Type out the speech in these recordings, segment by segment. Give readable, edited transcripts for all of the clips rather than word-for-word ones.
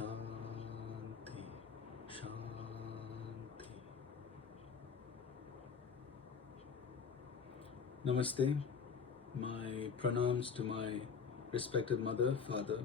Shanti, Shanti. Namaste. My pranams to my respected mother, father,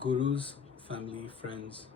gurus, family, friends,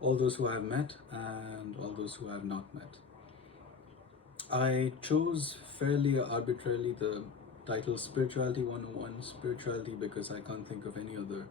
all those who I have met and all those who I have not met. I chose fairly arbitrarily the title Spirituality 101, Spirituality, because I can't think of any other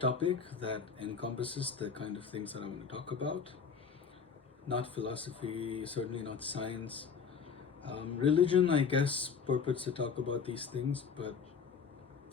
topic that encompasses the kind of things that I want to talk about. Not philosophy, certainly not science. Religion, I guess, purports to talk about these things, but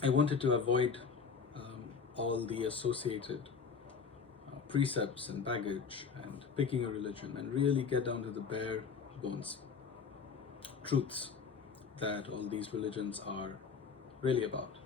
I wanted to avoid all the associated precepts and baggage and picking a religion and really get down to the bare bones truths that all these religions are really about.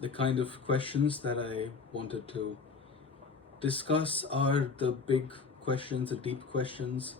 The kind of questions that I wanted to discuss are the big questions, the deep questions.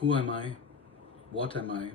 Who am I? What am I?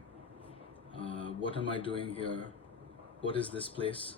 What am I doing here? What is this place?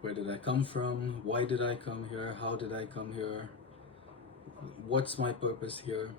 Where did I come from? Why did I come here? How did I come here? What's my purpose here?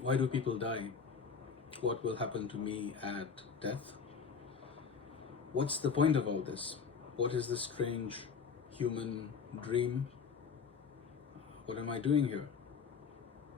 Why do people die? What will happen to me at death? What's the point of all this? What is this strange human dream? What am I doing here?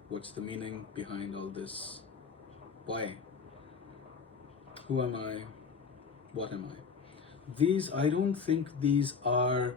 What's the meaning behind all this? Why? Who am I? What am I? I don't think these are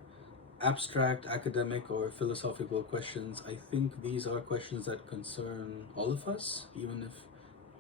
abstract academic or philosophical questions. I think these are questions that concern all of us, even if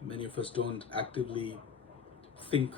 many of us don't actively think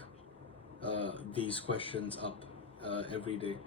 these questions up every day.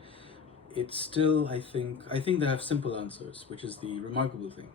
It's still, I think they have simple answers, which is the remarkable thing.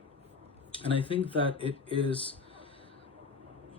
And I think that it is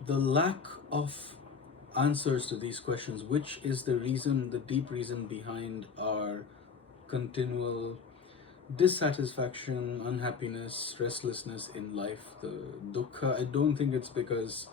the lack of answers to these questions which is the reason, the deep reason behind our continual dissatisfaction, unhappiness, restlessness in life, the dukkha. I don't think it's because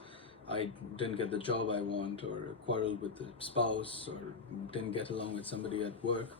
I didn't get the job I want, or quarreled with the spouse, or didn't get along with somebody at work.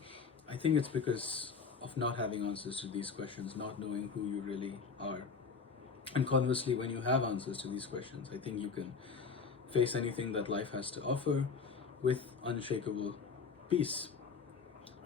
I think it's because of not having answers to these questions, not knowing who you really are. And conversely, when you have answers to these questions, I think you can face anything that life has to offer with unshakable peace.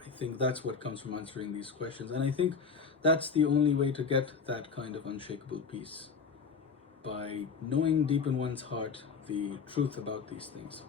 I think that's what comes from answering these questions. And I think that's the only way to get that kind of unshakable peace, by knowing deep in one's heart the truth about these things.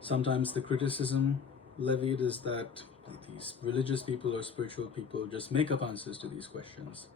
Sometimes the criticism levied is that these religious people or spiritual people just make up answers to these questions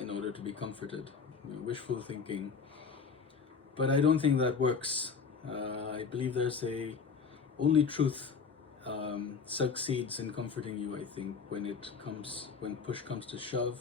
in order to be comforted, wishful thinking. But I don't think that works. I believe there's only truth succeeds in comforting you, I think, when push comes to shove,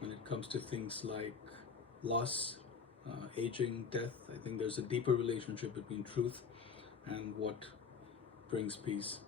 when it comes to things like loss, aging, death. I think there's a deeper relationship between truth and what brings peace.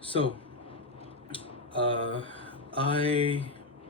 So, I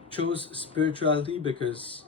chose spirituality because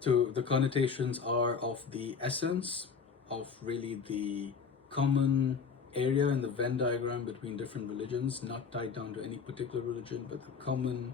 the connotations are of the essence of really the common area in the Venn diagram between different religions, not tied down to any particular religion, but the common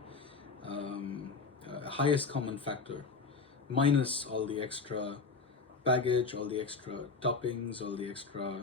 highest common factor, minus all the extra baggage, all the extra toppings, all the extra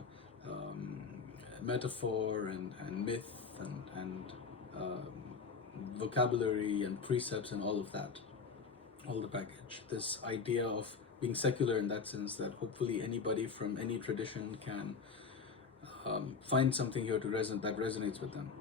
metaphor and myth and vocabulary and precepts and all of that, all the baggage. This idea of being secular in that sense, that hopefully anybody from any tradition can find something here that resonates with them.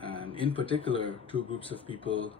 And in particular, two groups of people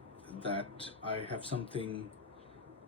that I have something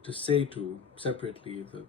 to say to separately: the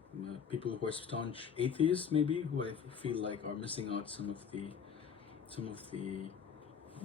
people who are staunch atheists, maybe, who I feel like are missing out some of the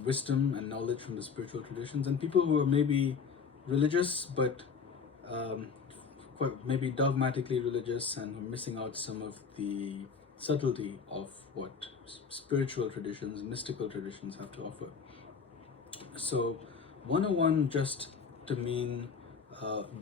wisdom and knowledge from the spiritual traditions, and people who are maybe religious but quite maybe dogmatically religious and who are missing out some of the subtlety of what spiritual traditions, mystical traditions have to offer. So 101 just to mean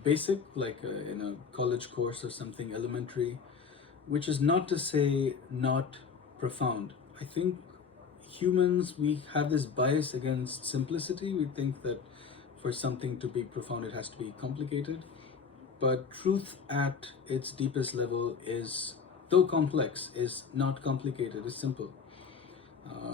basic, like in a college course or something, elementary, which is not to say not profound. I think humans, we have this bias against simplicity. We think that for something to be profound, it has to be complicated. But truth at its deepest level is, though complex, is not complicated, it's simple.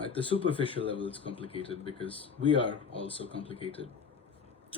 At the superficial level, it's complicated because we are also complicated.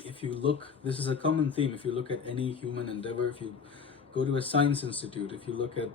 If you look, this is a common theme, if you look at any human endeavor, if you go to a science institute, if you look at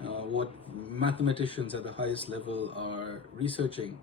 what mathematicians at the highest level are researching,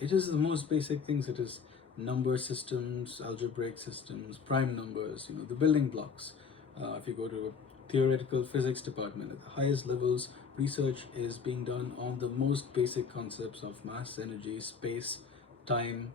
it is the most basic things. It is number systems, algebraic systems, prime numbers, the building blocks. If you go to a theoretical physics department, at the highest levels, research is being done on the most basic concepts of mass, energy, space, time,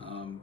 um,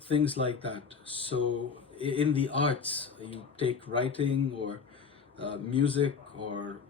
things like that. So in the arts, you take writing or music or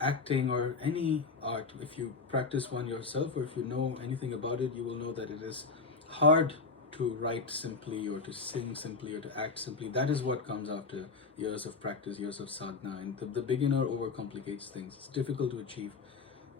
acting or any art, if you practice one yourself or if you know anything about it, you will know that it is hard to write simply or to sing simply or to act simply. That is what comes after years of practice, years of sadhana, and the beginner overcomplicates things. It's difficult to achieve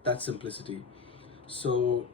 that simplicity. So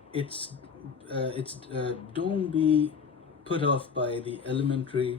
don't be put off by the elementary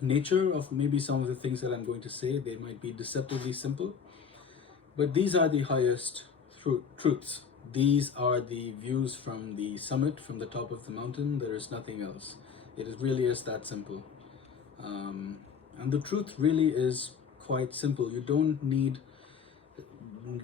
nature of maybe some of the things that I'm going to say. They might be deceptively simple, but these are the highest truths. These are the views from the summit, from the top of the mountain. There is nothing else. Really is that simple. And the truth really is quite simple. You don't need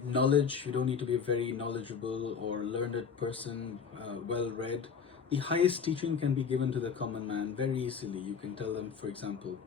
knowledge. You don't need to be a very knowledgeable or learned person, well read. The highest teaching can be given to the common man very easily. You can tell them, for example,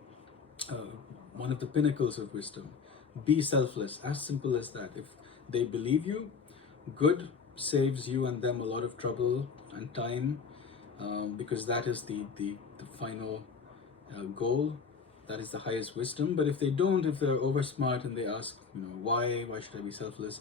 one of the pinnacles of wisdom: be selfless. As simple as that. If they believe you, good saves you and them a lot of trouble and time, because that is the final goal. That is the highest wisdom. But if they don't, if they're over smart and they ask, why should I be selfless?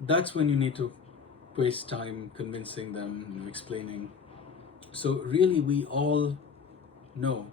That's when you need to waste time convincing them, explaining. So really, we all know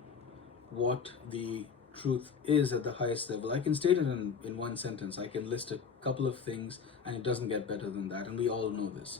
what the truth is at the highest level. I can state it in one sentence. I can list a couple of things and it doesn't get better than that. And we all know this.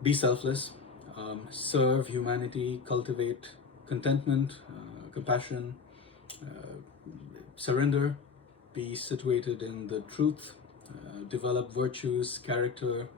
Be selfless, serve humanity, cultivate contentment, compassion, surrender, be situated in the truth, develop virtues, character,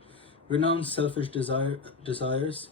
renounce selfish desires,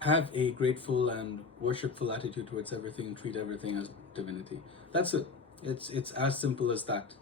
have a grateful and worshipful attitude towards everything, and treat everything as divinity. That's it. It's as simple as that.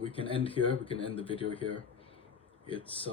We can end here. We can end the video here. It's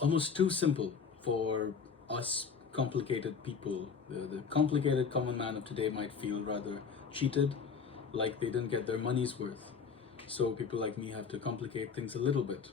almost too simple for us complicated people. The complicated common man of today might feel rather cheated, like they didn't get their money's worth. So people like me have to complicate things a little bit.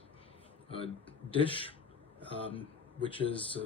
Dish, which is,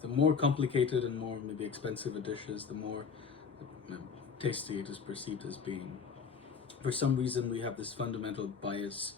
the more complicated and more maybe expensive a dish is, the more tasty it is perceived as being. For some reason, we have this fundamental bias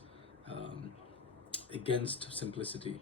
against simplicity.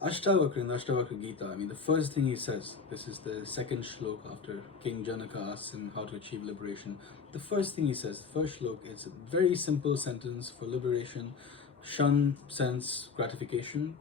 Ashtavakra in the Ashtavakra Gita, the first thing he says, this is the second shlok after King Janaka asks him how to achieve liberation. The first thing he says, the first shlok, it's a very simple sentence for liberation: shun sense gratification,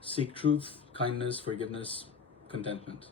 seek truth, kindness, forgiveness, contentment.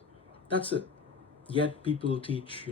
That's it. Yet people teach,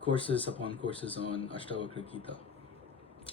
courses upon courses on Ashtavakra Gita.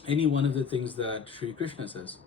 Any one of the things that Sri Krishna says,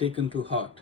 taken to heart,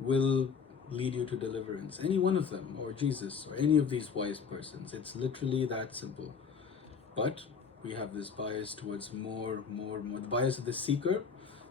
will lead you to deliverance. Any one of them, or Jesus, or any of these wise persons. It's literally that simple. But we have this bias towards more. The bias of the seeker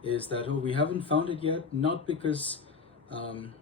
is that, we haven't found it yet, not because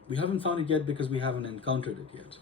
we haven't found it yet because we haven't encountered it yet.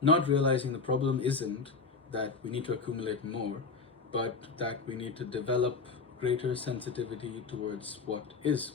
Not realizing the problem isn't that we need to accumulate more, but that we need to develop greater sensitivity towards what is.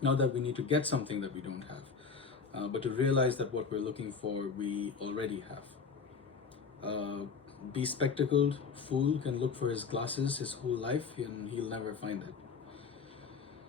Not that we need to get something that we don't have, but to realize that what we're looking for, we already have. Be spectacled fool can look for his glasses his whole life and he'll never find it.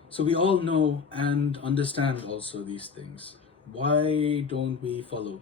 So we all know and understand also these things. Why don't we follow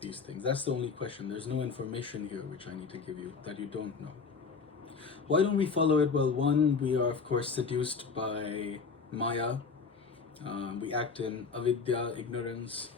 these things? That's the only question. There's no information here which I need to give you that you don't know. Why don't we follow it? Well, one, we are of course seduced by Maya, We act in avidya, ignorance.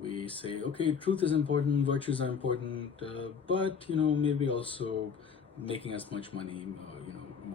We say, okay, truth is important, virtues are important, but maybe also making as much money,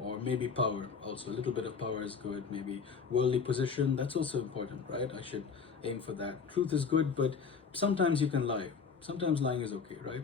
or maybe power. Also, a little bit of power is good. Maybe worldly position, that's also important, right? I should aim for that. Truth is good, but sometimes you can lie. Sometimes lying is okay, right?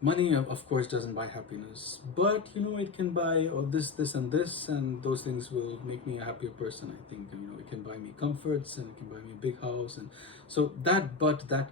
Money, of course, doesn't buy happiness, but it can buy this, and this, and those things will make me a happier person. I think it can buy me comforts, and it can buy me a big house, and so that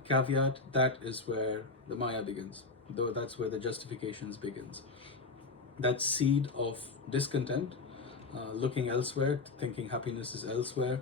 caveat, that is where the Maya begins. Though that's where the justifications begins. That seed of discontent, looking elsewhere, thinking happiness is elsewhere,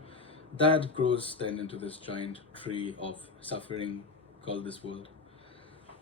that grows then into this giant tree of suffering called this world.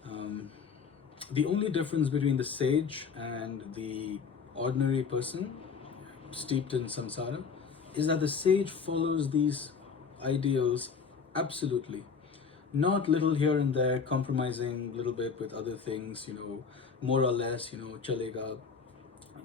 Um, the only difference between the sage and the ordinary person steeped in samsara is that the sage follows these ideals absolutely, not little here and there, compromising a little bit with other things, more or less, chalega,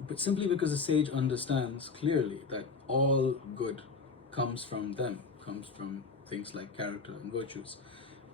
but simply because the sage understands clearly that all good comes from them, comes from things like character and virtues.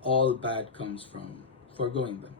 All bad comes from foregoing them.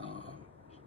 Uh,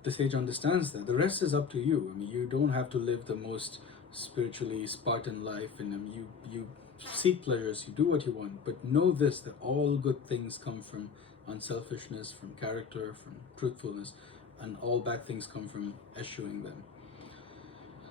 the sage understands that. The rest is up to you. I mean, you don't have to live the most spiritually Spartan life, and you seek pleasures, you do what you want, but know this: that all good things come from unselfishness, from character, from truthfulness, and all bad things come from eschewing them.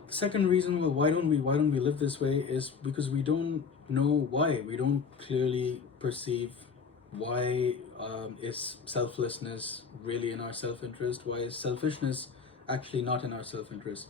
The second reason, well, why don't we live this way, is because we don't know why. We don't clearly perceive why is selflessness really in our self-interest? Why is selfishness actually not in our self-interest?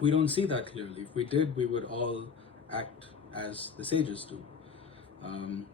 We don't see that clearly. If we did, we would all act as the sages do.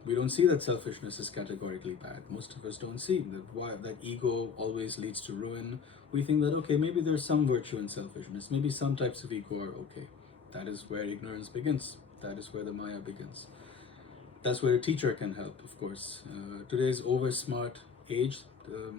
We don't see that selfishness is categorically bad. Most of us don't see that ego always leads to ruin. We think that, okay, maybe there's some virtue in selfishness. Maybe some types of ego are okay. That is where ignorance begins. That is where the Maya begins. That's where a teacher can help, of course. Today's over-smart age, the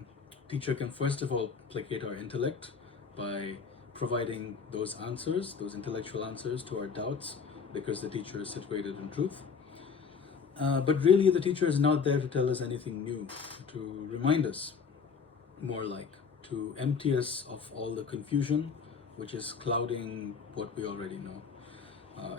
teacher can first of all placate our intellect by providing those answers, those intellectual answers to our doubts, because the teacher is situated in truth. But really, the teacher is not there to tell us anything new, to remind us, more like, to empty us of all the confusion which is clouding what we already know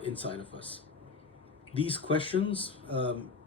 inside of us. These questions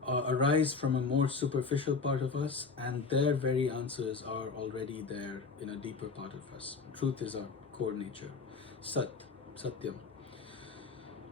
arise from a more superficial part of us, and their very answers are already there in a deeper part of us. Truth is our core nature, Satyam.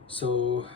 So,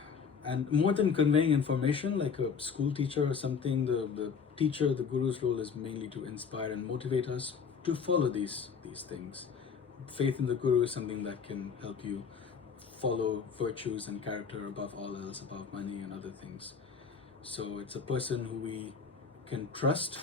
and more than conveying information like a school teacher or something, the teacher, the guru's role is mainly to inspire and motivate us to follow these things. Faith in the guru is something that can help you follow virtues and character above all else, above money and other things. So it's a person who we can trust,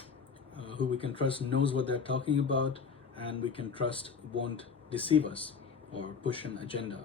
knows what they're talking about, and we can trust won't deceive us or push an agenda.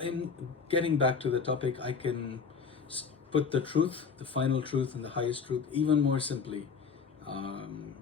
In getting back to the topic, I can put the truth, the final truth and the highest truth even more simply.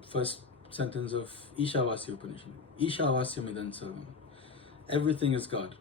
First sentence of Ishavasya Upanishad. Ishavasya Midan Sarvam. Everything is God,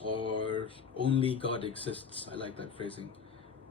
or only God exists. I like that phrasing.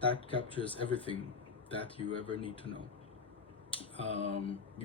That captures everything that you ever need to know.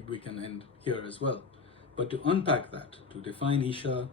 We can end here as well. But to unpack that, to define Isha,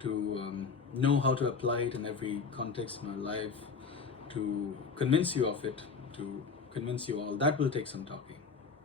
to know how to apply it in every context in our life, to convince you of it, to convince you all, that will take some talking.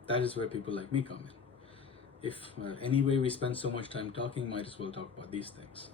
That is where people like me come in. If anyway we spend so much time talking, might as well talk about these things.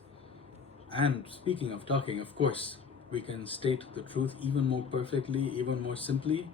And speaking of talking, of course, we can state the truth even more perfectly, even more simply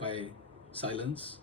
by silence.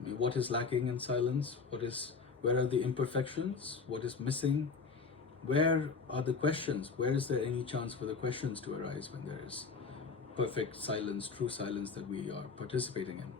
I mean, what is lacking in silence? Where are the imperfections? What is missing? Where are the questions? Where is there any chance for the questions to arise when there is perfect silence, true silence that we are participating in?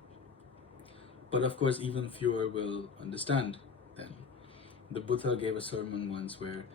But of course, even fewer will understand then. The Buddha gave a sermon once where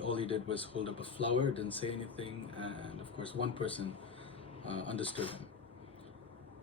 all he did was hold up a flower, didn't say anything, and of course one person understood him.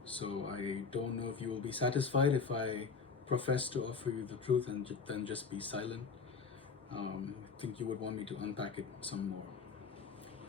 So I don't know if you will be satisfied if I profess to offer you the truth and then just be silent. I think you would want me to unpack it some more.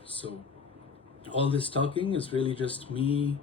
So All this talking is really just me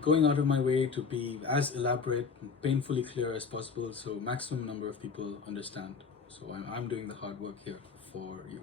going out of my way to be as elaborate and painfully clear as possible so maximum number of people understand. So I'm doing the hard work here for you.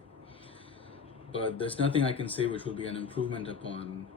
But there's nothing I can say which will be an improvement upon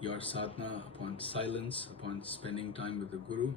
your sadhana, upon silence, upon spending time with the Guru,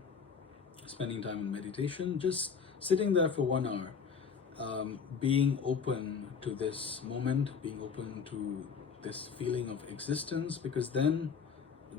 spending time in meditation, just sitting there for 1 hour, being open to this moment, being open to this feeling of existence, because then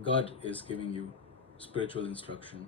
God is giving you spiritual instruction.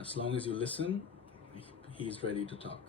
As long as you listen, He's ready to talk.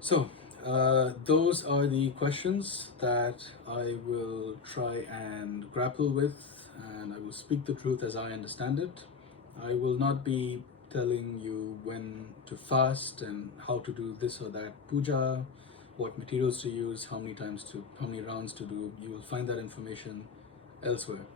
So, those are the questions that I will try and grapple with, and I will speak the truth as I understand it. I will not be telling you when to fast and how to do this or that puja, what materials to use, how many rounds to do. You will find that information elsewhere.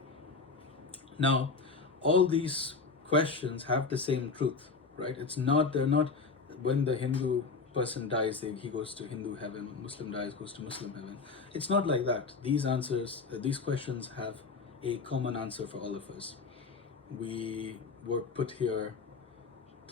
Now, all these questions have the same truth, right? They're not, when the Hindu person dies, he goes to Hindu heaven, when Muslim dies, goes to Muslim heaven. It's not like that. These questions have a common answer for all of us. We were put here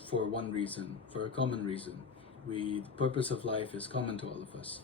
for one reason, for a common reason. The purpose of life is common to all of us.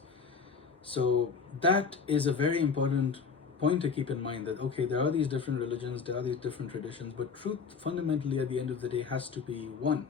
So that is a very important point to keep in mind, that okay, there are these different religions, there are these different traditions, but truth fundamentally at the end of the day has to be one.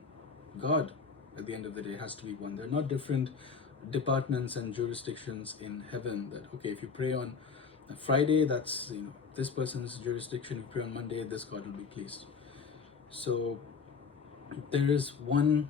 God at the end of the day has to be one. They're not different departments and jurisdictions in heaven, that okay, if you pray on a Friday, that's this person's jurisdiction. If you pray on Monday, this God will be pleased. So there is one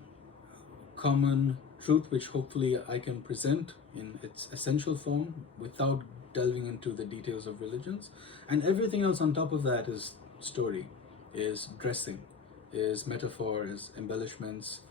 common truth which hopefully I can present in its essential form without delving into the details of religions, and everything else on top of that is story, is dressing, is metaphor, is embellishments,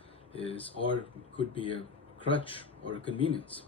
or could be a crutch or a convenience.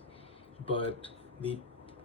But the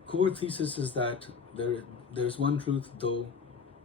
core thesis is that there's one truth, though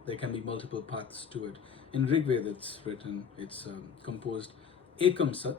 there can be multiple paths to it. In Rig Veda it's composed Ekam Sat,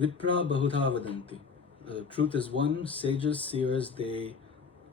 Vipra Bahudha Vadanti. The truth is one. Sages, seers, they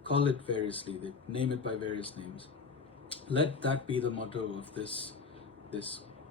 call it variously, they name it by various names. Let that be the motto of this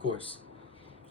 course,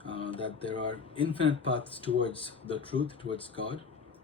that there are infinite paths towards the truth, towards God,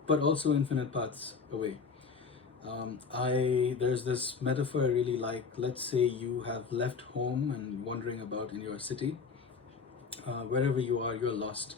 but also infinite paths away. There's this metaphor I really like. Let's say you have left home and wandering about in your city. Wherever you are, you're lost.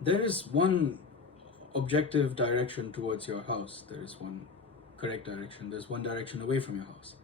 There is one objective direction towards your house. There is one correct direction. There's one direction away from your house.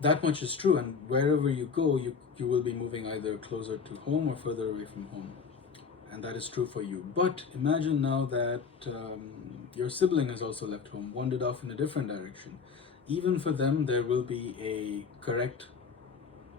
That much is true, and wherever you go, you will be moving either closer to home or further away from home. And that is true for you. But imagine now that your sibling has also left home, wandered off in a different direction. Even for them, there will be a correct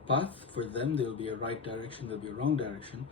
path. For them, there will be a right direction, there will be a wrong direction.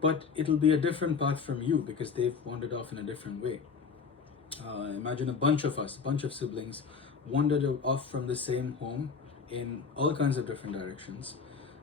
But it'll be a different path from you because they've wandered off in a different way. Imagine a bunch of siblings, wandered off from the same home in all kinds of different directions.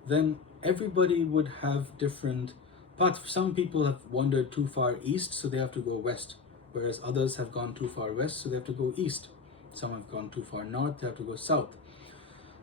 Then everybody would have different paths. Some people have wandered too far east, so they have to go west, whereas others have gone too far west, so they have to go east. Some have gone too far north, they have to go south.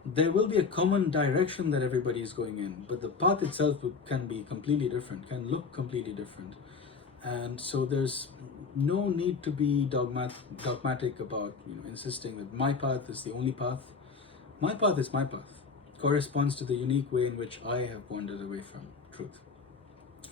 There will be a common direction that everybody is going in, but the path itself can be completely different, can look completely different. And so there's no need to be dogmatic about insisting that my path is the only path. My path is my path, corresponds to the unique way in which I have wandered away from truth.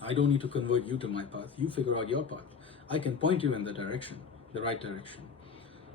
I don't need to convert you to my path. You figure out your path. I can point you in the direction, the right direction.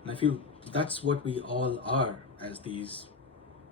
And I feel that's what we all are as these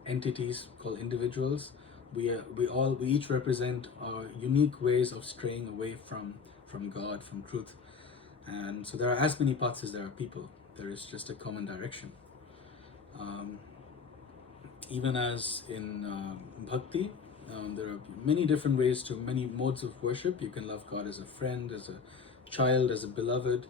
entities called individuals. We each represent our unique ways of straying away from God, from truth. And so there are as many paths as there are people. There is just a common direction. Even as in bhakti, there are many different ways to many modes of worship. You can love God as a friend, as a child, as a beloved.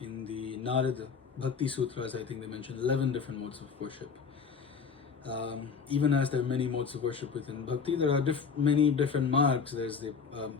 In the Narada Bhakti Sutras, I think they mention 11 different modes of worship. Even as there are many modes of worship within bhakti, there are many different margs. There's the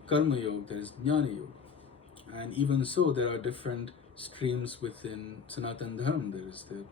karma yoga, there's jnana yoga. And even so, there are different streams within Sanatan Dharma. There is the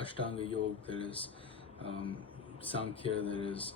Ashtanga Yoga, there is Sankhya, there is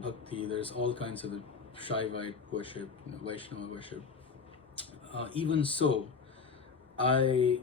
Bhakti, there's all kinds of the Shaivite worship, Vaishnava worship. Even so, I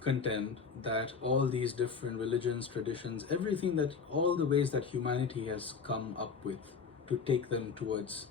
contend that all these different religions, traditions, everything that, all the ways that humanity has come up with to take them towards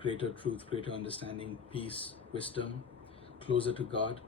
greater truth, greater understanding, peace, wisdom, closer to God,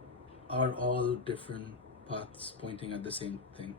are all different paths pointing at the same thing.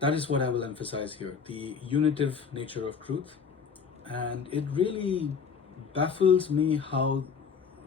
That is what I will emphasize here, the unitive nature of truth. And it really baffles me how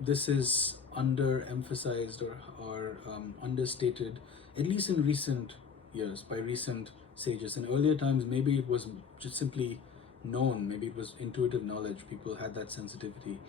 this is underemphasized or understated, at least in recent years, by recent sages. In earlier times, maybe it was just simply known, maybe it was intuitive knowledge, people had that sensitivity.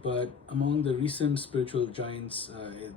But among the recent spiritual giants,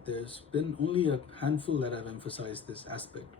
there's been only a handful that have emphasized this aspect.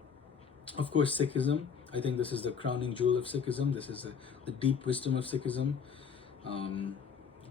Of course, Sikhism, I think this is the crowning jewel of Sikhism. This is the deep wisdom of Sikhism.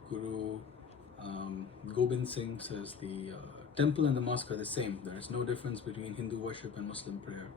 Guru Gobind Singh says the temple and the mosque are the same. There is no difference between Hindu worship and Muslim prayer.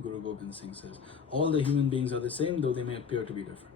Guru Gobind Singh says all the human beings are the same, though they may appear to be different.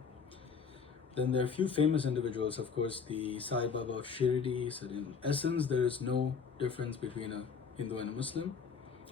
Then there are a few famous individuals, of course, the Sai Baba of Shirdi said in essence there is no difference between a Hindu and a Muslim.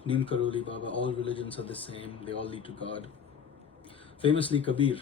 Neem Karoli Baba, all religions are the same, they all lead to God. Famously Kabir,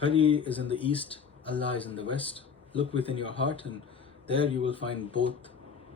Hari is in the east, Allah is in the west. Look within your heart and there you will find both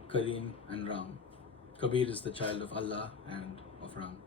Kareem and Ram. Kabir is the child of Allah and of Ram.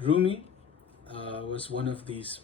Rumi was one of these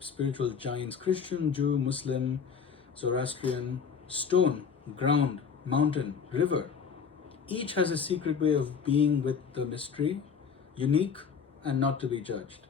spiritual giants, Christian, Jew, Muslim, Zoroastrian, stone, ground, mountain, river. Each has a secret way of being with the mystery, unique and not to be judged.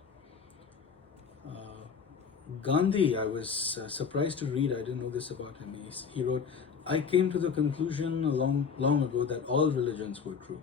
Gandhi, I was surprised to read, I didn't know this about him. He wrote, I came to the conclusion long ago that all religions were true,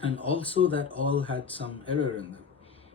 and also that all had some error in them.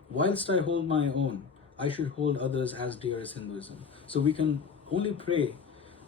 Whilst I hold my own, I should hold others as dear as Hinduism. So we can only pray,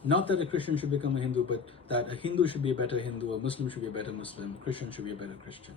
not that a Christian should become a Hindu, but that a Hindu should be a better Hindu, a Muslim should be a better Muslim, a Christian should be a better Christian.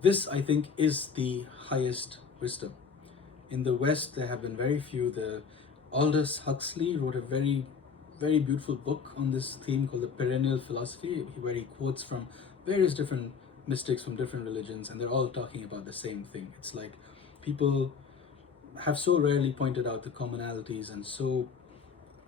This, I think, is the highest wisdom. In the West, there have been very few. Aldous Huxley wrote a very, very beautiful book on this theme called The Perennial Philosophy, where he quotes from various different mystics from different religions, and they're all talking about the same thing. It's like people have so rarely pointed out the commonalities and so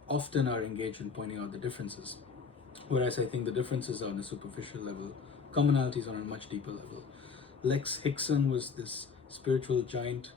often are engaged in pointing out the differences. Whereas I think the differences are on a superficial level, commonalities are on a much deeper level. Lex Hixon was this spiritual giant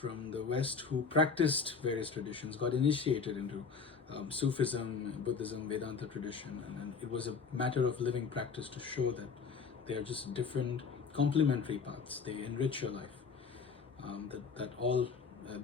from the West who practiced various traditions, got initiated into Sufism, Buddhism, Vedanta tradition, and it was a matter of living practice to show that they are just different complementary paths. They enrich your life.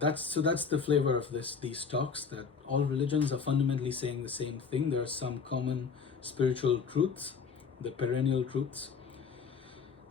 That's the flavor of these talks, that all religions are fundamentally saying the same thing. There are some common spiritual truths, the perennial truths.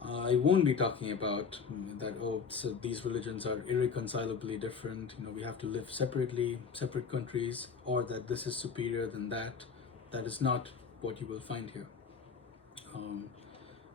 I won't be talking about that, so these religions are irreconcilably different, we have to live separately, separate countries, or that this is superior than that. That is not what you will find here.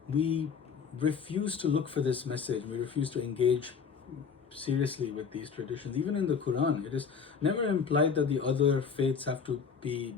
We refuse to look for this message. We refuse to engage seriously with these traditions. Even in the Quran, it is never implied that the other faiths have to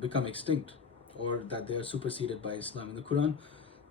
become extinct or that they are superseded by Islam. In the Quran,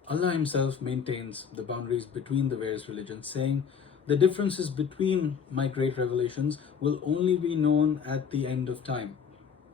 Allah himself maintains the boundaries between the various religions, saying the differences between my great revelations will only be known at the end of time,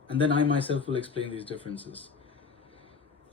and then I myself will explain these differences.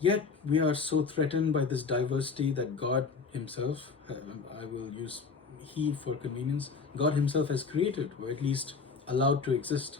Yet we are so threatened by this diversity that God himself, I will use he for convenience, God himself has created, or at least allowed to exist.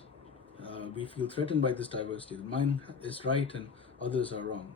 We feel threatened by this diversity. Mine is right and others are wrong.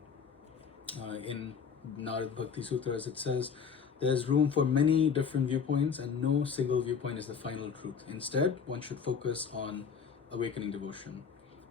In Narad Bhakti Sutras, it says there's room for many different viewpoints and no single viewpoint is the final truth. Instead, one should focus on awakening devotion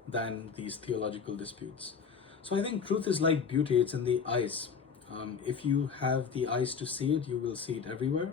than these theological disputes. So I think truth is like beauty, it's in the eyes. If you have the eyes to see it, you will see it everywhere.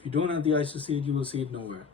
If you don't have the eyes to see it, you will see it nowhere.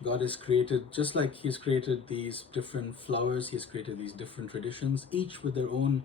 God has created, just like He's created these different flowers, He has created these different traditions, each with their own,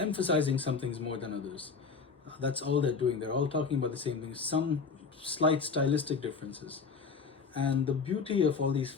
emphasizing some things more than others. That's all they're doing. They're all talking about the same thing, some slight stylistic differences. And the beauty of all these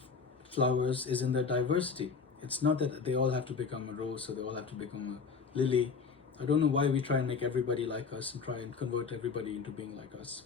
flowers is in their diversity. It's not that they all have to become a rose or they all have to become a lily. I don't know why we try and make everybody like us and try and convert everybody into being like us.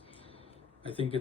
I think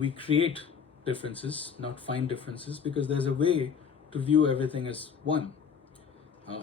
we create differences, not find differences, because there's a way to view everything as one,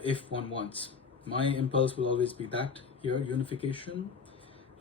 if one wants. My impulse will always be that here, unification.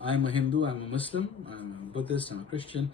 I'm a Hindu, I'm a Muslim, I'm a Buddhist, I'm a Christian.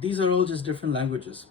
These are all just different languages.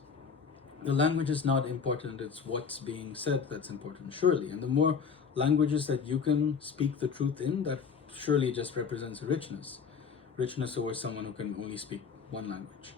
The language is not important, it's what's being said that's important, surely. And the more languages that you can speak the truth in, that surely just represents richness. Richness over someone who can only speak one language.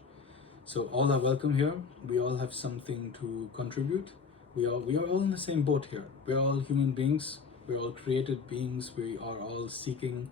So all are welcome here. We all have something to contribute. We are all in the same boat here. We are all human beings. We're all created beings. We are all seeking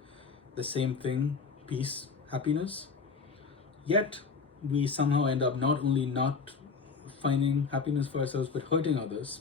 the same thing, peace, happiness. Yet we somehow end up not only not finding happiness for ourselves but hurting others.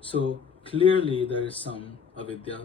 So clearly there is some avidya.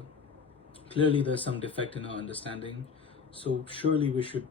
Clearly there's some defect in our understanding. So surely we should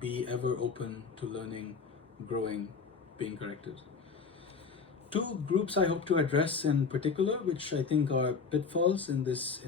be ever open to learning, growing, being corrected. Two groups I hope to address in particular, which I think are pitfalls in this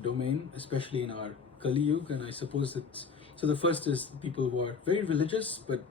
domain, especially in our Kali Yuga, and I suppose it's so. The first is people who are very religious, but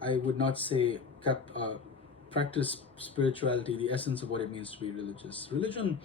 I would not say practice spirituality, the essence of what it means to be religious. Religion,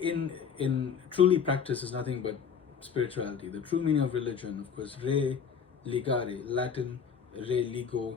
in truly practice, is nothing but spirituality. The true meaning of religion, of course, re ligare, Latin re ligo,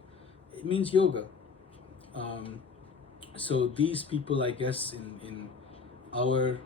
it means yoga. So these people, I guess, in our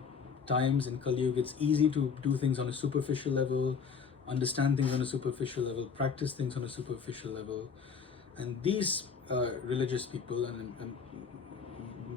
times in Kali Yuga, it's easy to do things on a superficial level, understand things on a superficial level, practice things on a superficial level. And these religious people, and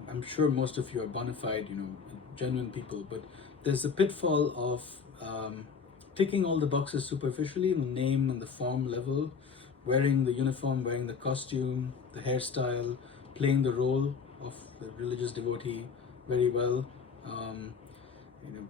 I'm sure most of you are bona fide, genuine people, but there's a pitfall of ticking all the boxes superficially, in the name and the form level, wearing the uniform, wearing the costume, the hairstyle, playing the role of the religious devotee very well,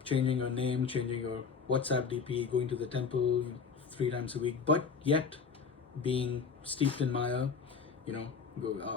changing your name, changing your WhatsApp DP, going to the temple 3 times a week, but yet being steeped in Maya,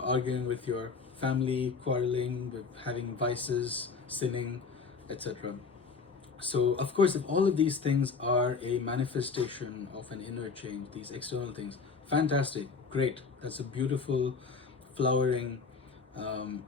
arguing with your family, quarreling, with having vices, sinning, etc. So, of course, if all of these things are a manifestation of an inner change, these external things, fantastic, great. That's a beautiful flowering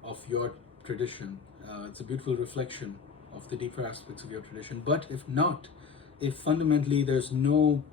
of your tradition. It's a beautiful reflection of the deeper aspects of your tradition. But if not, if fundamentally there's no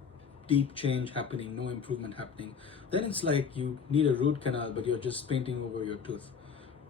deep change happening, no improvement happening, then it's like you need a root canal, but you're just painting over your tooth,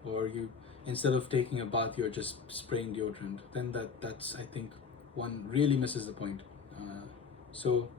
or you, instead of taking a bath, you're just spraying deodorant. Then that's I think one really misses the point. So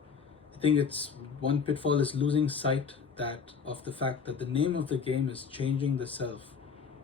I think it's one pitfall is losing sight that of the fact that the name of the game is changing the self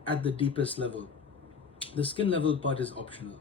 at the deepest level. The skin level part is optional.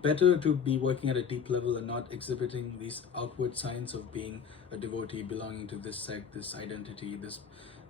Better to be working at a deep level and not exhibiting these outward signs of being a devotee, belonging to this sect, this identity, this,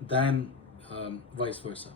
than vice versa.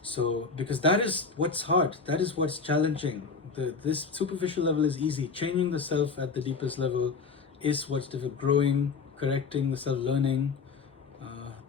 So, because that is what's hard, that is what's challenging. This superficial level is easy. Changing the self at the deepest level is what's difficult. Growing, correcting the self, learning,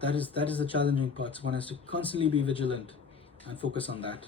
that is the challenging part. So one has to constantly be vigilant and focus on that.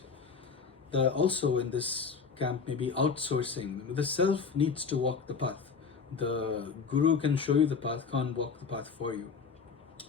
Also in this camp, maybe outsourcing. The self needs to walk the path. The guru can show you the path, can't walk the path for you.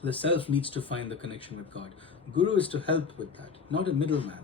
The self needs to find the connection with God. Guru is to help with that, not a middleman.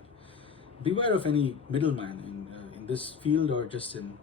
Beware of any middleman in this field or just in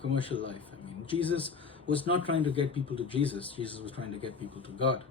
commercial life. I mean, Jesus was not trying to get people to Jesus. Jesus was trying to get people to God.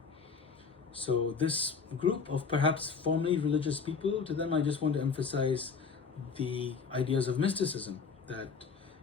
So this group of perhaps formerly religious people, to them I just want to emphasize the ideas of mysticism, that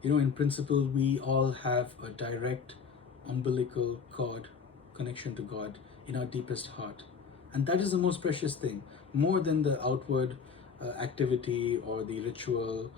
in principle we all have a direct umbilical cord connection to God in our deepest heart, and that is the most precious thing, more than the outward activity or the ritual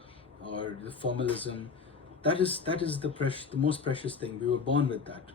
or the formalism. That is the most precious thing. We were born with that.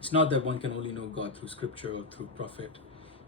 It's not that one can only know God through scripture or through prophet.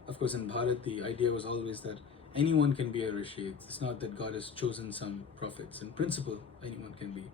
Of course, in Bharat, the idea was always that anyone can be a rishi. It's not that God has chosen some prophets. In principle, anyone can be.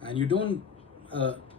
And you don't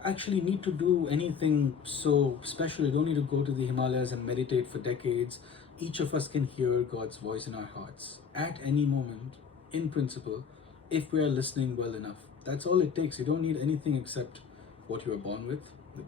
actually need to do anything so special. You don't need to go to the Himalayas and meditate for decades. Each of us can hear God's voice in our hearts at any moment, in principle, if we are listening well enough. That's all it takes. You don't need anything except what you are born with, the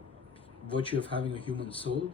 virtue of having a human soul.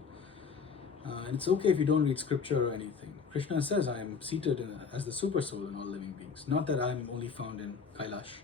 And it's okay if you don't read scripture or anything. Krishna says, I am seated as the super soul in all living beings, not that I am only found in Kailash.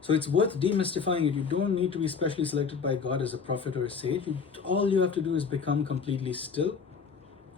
So it's worth demystifying it. You don't need to be specially selected by God as a prophet or a sage. All you have to do is become completely still,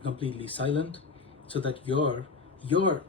completely silent, so that your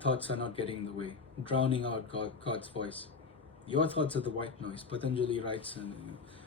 thoughts are not getting in the way, drowning out God's voice. Your thoughts are the white noise. Patanjali writes in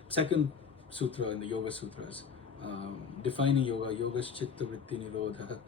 second sutra in the Yoga Sutras, defining yoga, yoga's chitta vritti nirodha.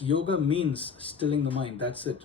Yoga means stilling the mind, that's it.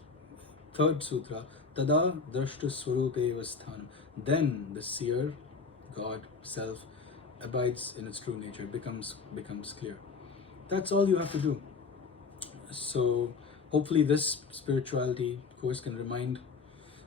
Third sutra, tada drashta swarupeva sthanam. Then the seer, God, self, abides in its true nature, becomes clear. That's all you have to do. So hopefully this spirituality course can remind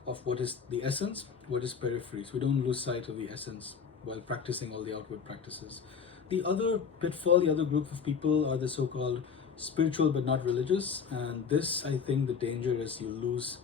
of what is the essence, what is periphery. So we don't lose sight of the essence while practicing all the outward practices. The other pitfall, the other group of people are the so-called spiritual but not religious. And this, I think, the danger is you lose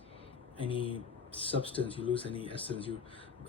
any substance, you lose any essence.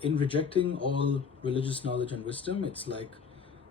In rejecting all religious knowledge and wisdom, it's like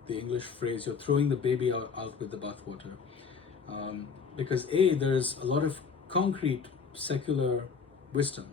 the English phrase, you're throwing the baby out with the bathwater. Because there's a lot of concrete secular wisdom.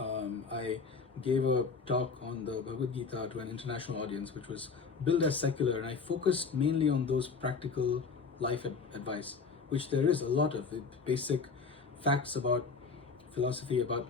I gave a talk on the Bhagavad Gita to an international audience, which was billed as secular, and I focused mainly on those practical life advice, which there is a lot of basic facts about philosophy, about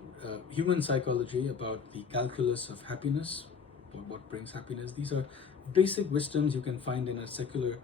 human psychology, about the calculus of happiness, or what brings happiness. These are basic wisdoms you can find in a secular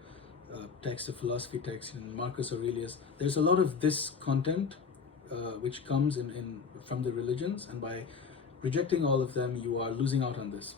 text, a philosophy text, in Marcus Aurelius. There's a lot of this content which comes in from the religions, and by rejecting all of them, you are losing out on this.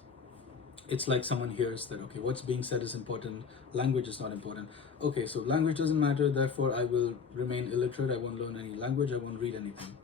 It's like someone hears that, okay, what's being said is important, language is not important. Okay, so language doesn't matter, therefore I will remain illiterate, I won't learn any language, I won't read anything.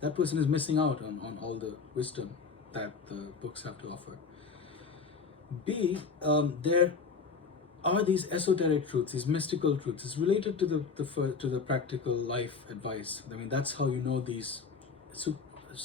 That person is missing out on all the wisdom that the books have to offer. There are these esoteric truths, these mystical truths. It's related to the practical life advice. I mean, that's how you know these.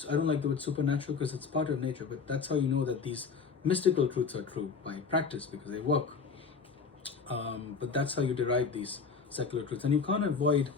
I don't like the word supernatural because it's part of nature, but that's how you know that these mystical truths are true, by practice, because they work. But that's how you derive these secular truths, and you can't avoid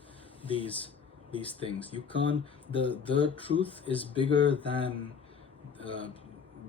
these things. You can't. The truth is bigger than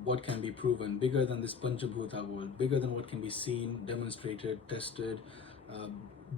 what can be proven, bigger than this Panchabhuta world, bigger than what can be seen, demonstrated, tested,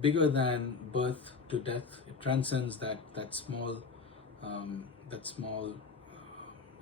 bigger than birth to death. It transcends that small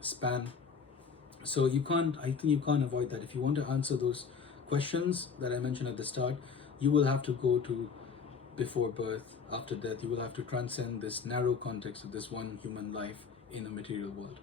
span. So I think you can't avoid that. If you want to answer those questions that I mentioned at the start, you will have to go to before birth, after death. You will have to transcend this narrow context of this one human life in a material world.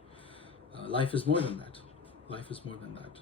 Life is more than that. Life is more than that.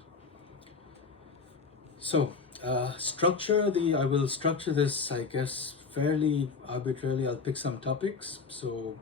So, I will structure this, I guess, fairly arbitrarily. I'll pick some topics. So,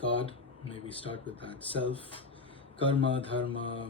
God, maybe start with that. Self, karma, dharma,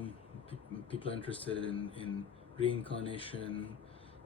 people are interested in reincarnation,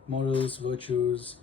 morals, virtues,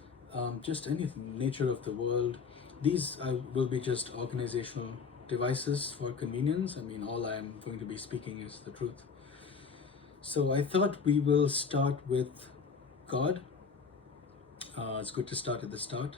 just anything, nature of the world. These will be just organizational devices for convenience. I mean, all I am going to be speaking is the truth. So I thought we will start with God. It's good to start at the start.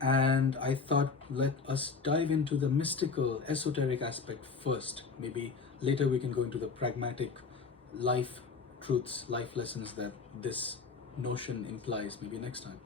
And I thought, let us dive into the mystical, esoteric aspect first. Maybe later we can go into the pragmatic life truths, life lessons that this notion implies, maybe next time.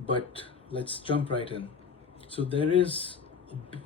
But let's jump right in. So there is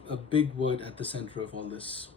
a big word at the center of all this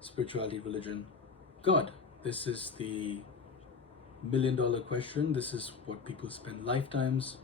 spirituality, religion, God. This is the million-dollar question. This is what people spend lifetimes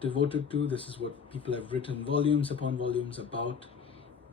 devoted to. This is what people have written volumes upon volumes about.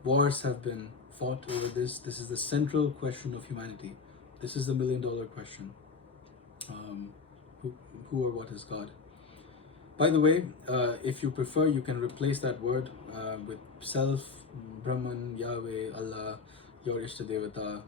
Wars have been fought over this. This is the central question of humanity. This is the million-dollar question. Who or what is God? By the way, if you prefer, you can replace that word with self, Brahman, Yahweh, Allah, your Ishta Devata,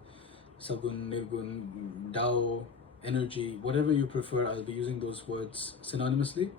Sagun, Nirgun, Tao, energy, whatever you prefer. I'll be using those words synonymously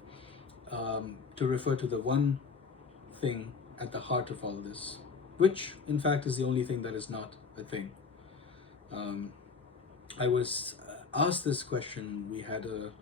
to refer to the one thing at the heart of all this, which in fact is the only thing that is not a thing. I was asked this question. We had a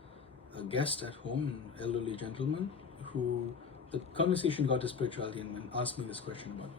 guest at home, an elderly gentleman, who the conversation got to spirituality and asked me this question about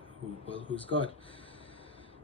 who's God.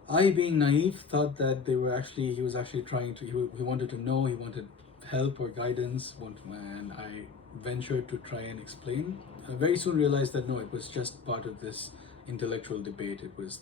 I, being naive, thought that he was actually trying to, he wanted to know, he wanted help or guidance, and I ventured to try and explain. I very soon realized that no, it was just part of this intellectual debate. It was,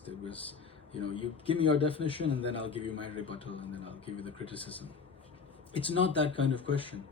you give me your definition and then I'll give you my rebuttal and then I'll give you the criticism. It's not that kind of question.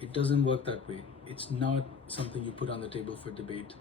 It doesn't work that way. It's not something you put on the table for debate,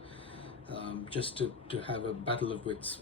just to have a battle of wits.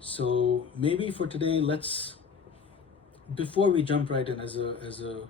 So maybe for today, before we jump right in, as a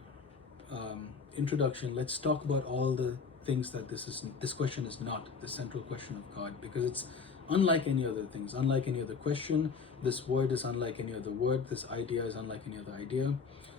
introduction, let's talk about all the things that this question is not, the central question of God, because it's unlike any other things, unlike any other question. This word is unlike any other word. This idea is unlike any other idea.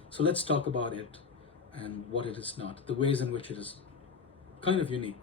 So let's talk about it and what it is not, the ways in which it is kind of unique.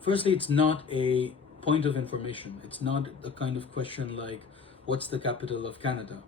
Firstly, it's not a point of information. It's not the kind of question like, what's the capital of Canada?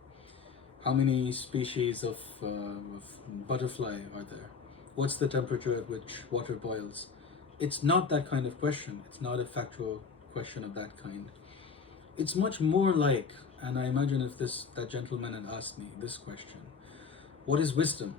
How many species of butterfly are there? What's the temperature at which water boils? It's not that kind of question. It's not a factual question of that kind. It's much more like, and I imagine if that gentleman had asked me this question, what is wisdom?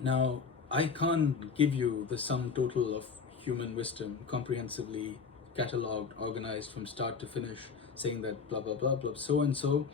Now, I can't give you the sum total of human wisdom, comprehensively catalogued, organized from start to finish, saying that blah, blah, blah, blah, so and so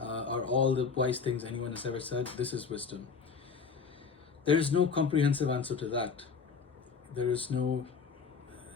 are all the wise things anyone has ever said. This is wisdom. There is no comprehensive answer to that. There is no,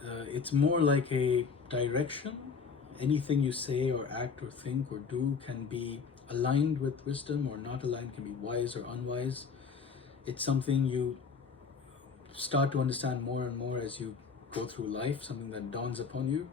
it's more like a direction. Anything you say or act or think or do can be aligned with wisdom or not aligned, can be wise or unwise. It's something you start to understand more and more as you go through life, something that dawns upon you.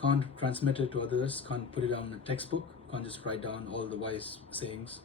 Can't transmit it to others, can't put it down in a textbook, can't just write down all the wise sayings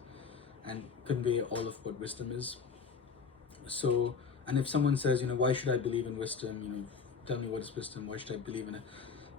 and convey all of what wisdom is. So, and if someone says, why should I believe in wisdom? Tell me what is wisdom, why should I believe in it?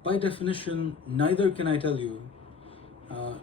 By definition, neither can I tell you,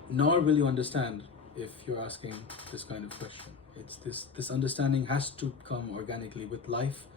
nor will you understand if you're asking this kind of question. It's this understanding has to come organically with life.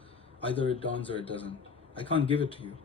Either it dawns or it doesn't. I can't give it to you.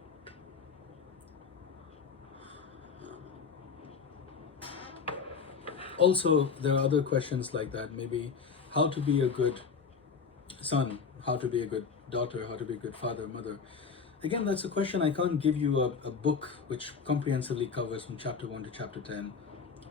Also, there are other questions like that. Maybe how to be a good son, how to be a good daughter, how to be a good father, mother. Again, that's a question. I can't give you a book which comprehensively covers from chapter 1 to chapter 10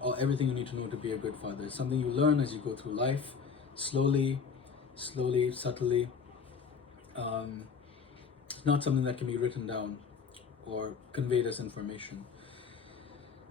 or everything you need to know to be a good father. It's something you learn as you go through life, slowly, subtly. It's not something that can be written down or conveyed as information.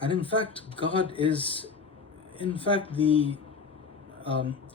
And in fact, God is, the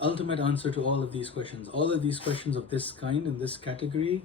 ultimate answer to all of these questions. All of these questions of this kind, in this category,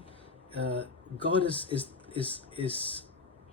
God is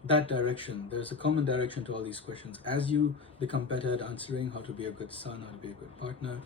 that direction. There's a common direction to all these questions. As you become better at answering how to be a good son, how to be a good partner,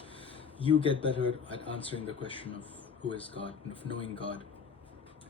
you get better at answering the question of who is God, and of knowing God.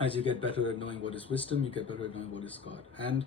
As you get better at knowing what is wisdom, you get better at knowing what is God. And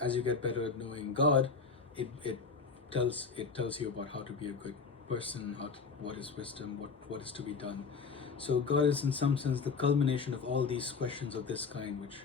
as you get better at knowing God, it tells you about how to be a good person, what is wisdom, what is to be done. So God is in some sense the culmination of all these questions of this kind, which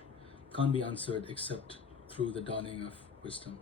can't be answered except through the dawning of wisdom.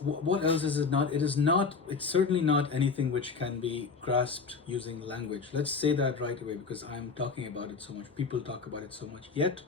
What else is it not? It's certainly not anything which can be grasped using language. Let's say that right away, because I'm talking about it so much. People talk about it so much. Yet,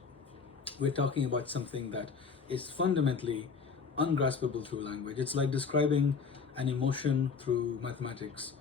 we're talking about something that is fundamentally ungraspable through language. It's like describing an emotion through mathematics.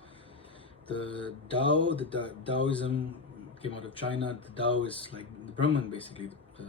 The Tao, Taoism came out of China. The Tao is like the Brahman, basically, the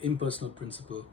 impersonal principle.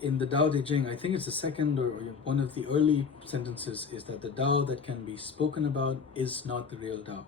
In the Tao Te Ching, I think it's the second or one of the early sentences is that the Tao that can be spoken about is not the real Tao.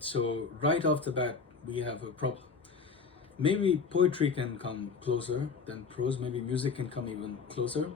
So right off the bat, we have a problem. Maybe poetry can come closer than prose. Maybe music can come even closer.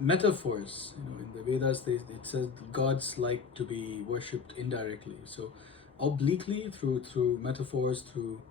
Metaphors, in the Vedas, it says gods like to be worshipped indirectly. So, obliquely, through metaphors, through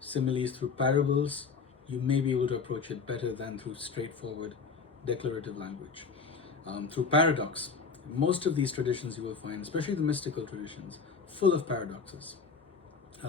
similes, through parables, you may be able to approach it better than through straightforward declarative language. Through paradox, most of these traditions you will find, especially the mystical traditions, full of paradoxes.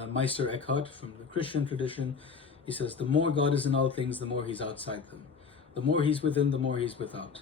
Meister Eckhart from the Christian tradition, he says, the more God is in all things, the more he's outside them. The more he's within, the more he's without.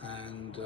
And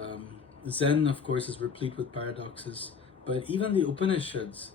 Zen, of course, is replete with paradoxes. But even the Upanishads,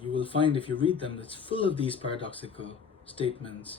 you will find, if you read them, it's full of these paradoxical statements.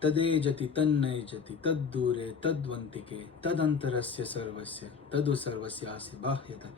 Tade jati tanne jati tad dure tadvantike tadantarasya sarvasya tadu sarvasyasi bahyata.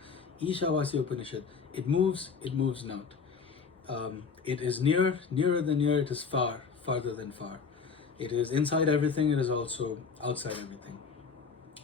Ishavasya Upanishad. It moves not. It is nearer than near, it is far, farther than far. It is inside everything, it is also outside everything.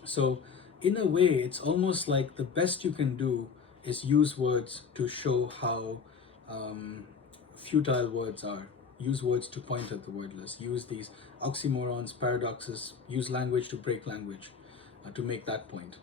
So, in a way, it's almost like the best you can do is use words to show how futile words are. Use words to point at the wordless. Use these oxymorons, paradoxes. Use language to break language, to make that point.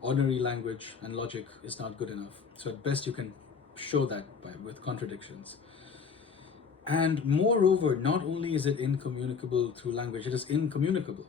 Ordinary language and logic is not good enough. So at best you can show that with contradictions. And moreover, not only is it incommunicable through language, it is incommunicable.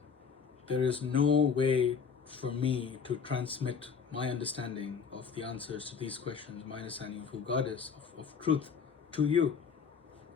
There is no way for me to transmit my understanding of the answers to these questions, my understanding of who God is, of truth, to you.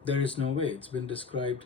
There is no way. It's been described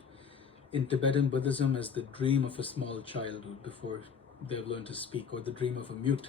in Tibetan Buddhism as the dream of a small child before they've learned to speak, or the dream of a mute.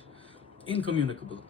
Incommunicable.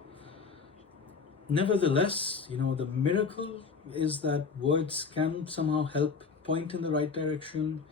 Nevertheless, the miracle is that words can somehow help point in the right direction.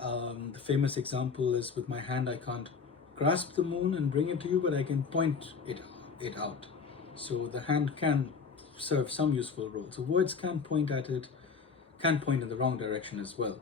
The famous example is, with my hand I can't grasp the moon and bring it to you, but I can point it out. So the hand can serve some useful role. So words can point at it, can point in the wrong direction as well.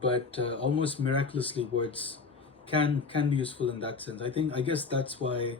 But almost miraculously, words can be useful in that sense. I guess that's why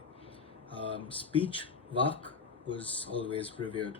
speech, vak, was always revered.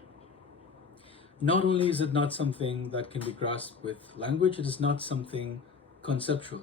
Not only is it not something that can be grasped with language, it is not something conceptual.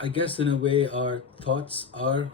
I guess in a way our thoughts are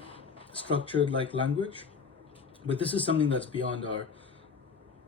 structured like language, but this is something that's beyond our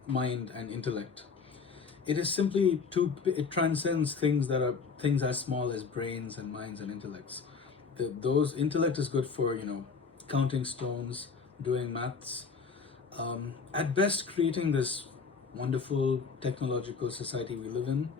mind and intellect. It is simply it transcends things as small as brains and minds and intellects. Those intellect is good for counting stones, doing maths, at best creating this wonderful technological society we live in,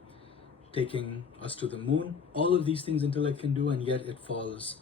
taking us to the moon. All of these things intellect can do, and yet it falls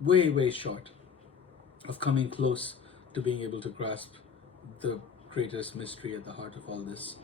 way short of coming close to being able to grasp the greatest mystery at the heart of all this,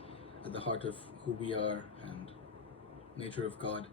at the heart of who we are and nature of God.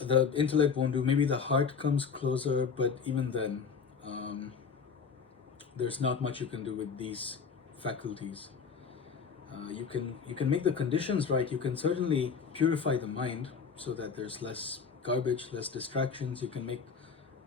The intellect won't do. Maybe the heart comes closer, but even then, there's not much you can do with these faculties. You can make the conditions right. You can certainly purify the mind so that there's less garbage, less distractions. You can make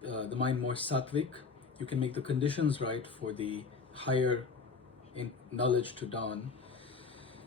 the mind more sattvic. You can make the conditions right for the higher knowledge to dawn.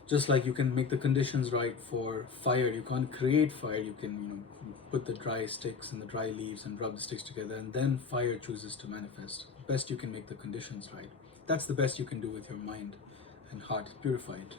Just like you can make the conditions right for fire. You can't create fire. You can put the dry sticks and the dry leaves and rub the sticks together, and then fire chooses to manifest. Best you can make the conditions right. That's the best you can do with your mind and heart. Purify it.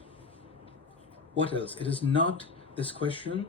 What else? It is not this question,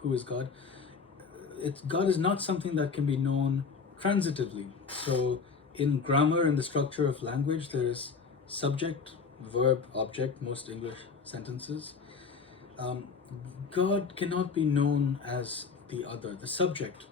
who is God? God is not something that can be known transitively. So in grammar and the structure of language, there is subject, verb, object, most English sentences. God cannot be known as the other. The subject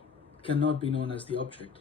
cannot be known as the object.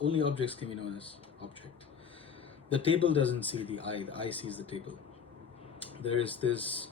Only objects can be known as object. The table doesn't see the eye sees the table. There is this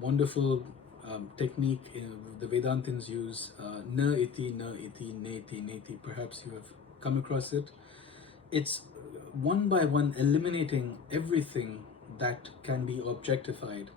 wonderful technique the Vedantins use, na iti, neti, neti. Perhaps you have come across it. It's one by one eliminating everything that can be objectified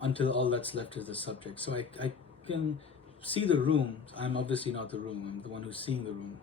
until all that's left is the subject. So I can see the room. I'm obviously not the room. I'm the one who's seeing the room.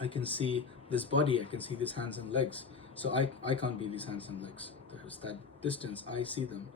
I can see this body. I can see these hands and legs. So I can't be these hands and legs. There's that distance. I see them.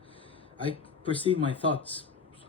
I perceive my thoughts.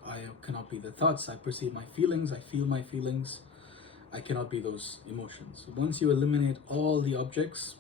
I cannot be the thoughts. I perceive my feelings. I feel my feelings. I cannot be those emotions. Once you eliminate all the objects,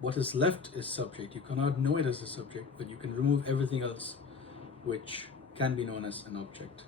what is left is subject. You cannot know it as a subject, but you can remove everything else which can be known as an object.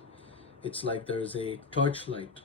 It's like there's a torchlight.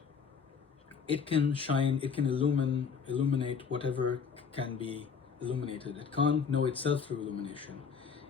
It can shine, it can illuminate whatever can be illuminated. It can't know itself through illumination.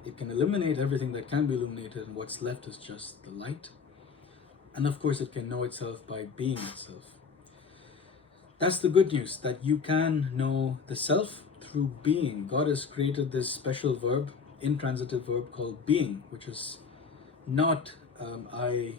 It can eliminate everything that can be illuminated, and what's left is just the light. And of course, it can know itself by being itself. That's the good news, that you can know the self through being. God has created this special verb, intransitive verb called being, which is not I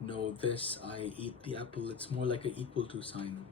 know this, I eat the apple. It's more like an equal to sign.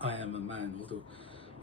I am a man. Although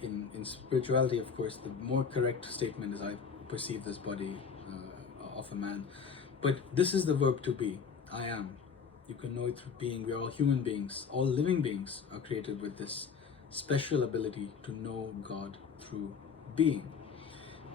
in spirituality, of course, the more correct statement is I perceive this body of a man. But this is the verb to be. I am. You can know it through being. We are all human beings. All living beings are created with this special ability to know God through being.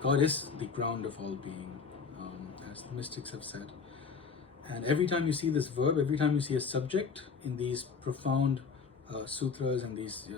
God is the ground of all being, as the mystics have said. And every time you see this verb, every time you see a subject in these profound sutras and these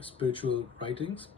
spiritual writings,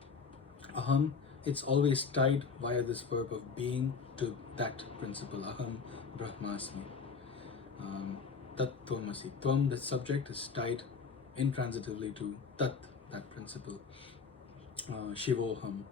aham, it's always tied via this verb of being to that principle, aham brahmasmi. Tat tvamasi. Tvam, the subject, is tied intransitively to tat, that principle. Shivoham.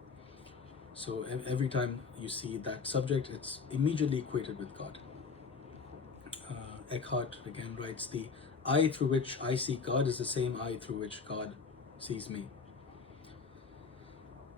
So every time you see that subject, it's immediately equated with God. Eckhart again writes, the eye through which I see God is the same eye through which God sees me.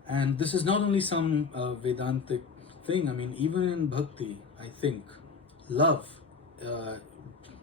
And this is not only some Vedantic thing. I mean, even in bhakti, I think love,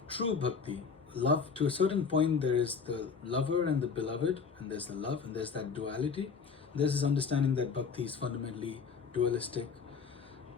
true bhakti, love, to a certain point, there is the lover and the beloved, and there's the love, and there's that duality. There's this understanding that bhakti is fundamentally dualistic.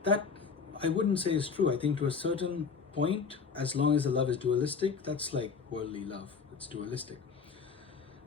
That I wouldn't say is true. I think to a certain point, as long as the love is dualistic, that's like worldly love. It's dualistic.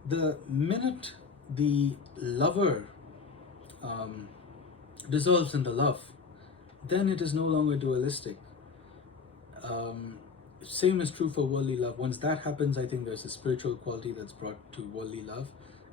The minute the lover dissolves in the love, then it is no longer dualistic. Same is true for worldly love. Once that happens, I think there's a spiritual quality that's brought to worldly love.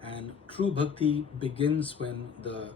And true bhakti begins when the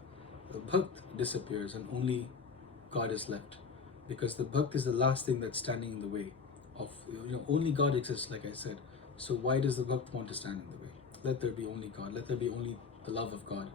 bhakt disappears and only God is left. Because the bhakt is the last thing that's standing in the way of, only God exists, like I said. So why does the bhakt want to stand in the way? Let there be only God. Let there be only the love of God.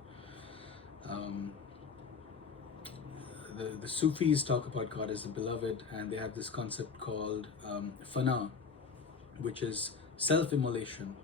The Sufis talk about God as the beloved, and they have this concept called fana, which is self-immolation.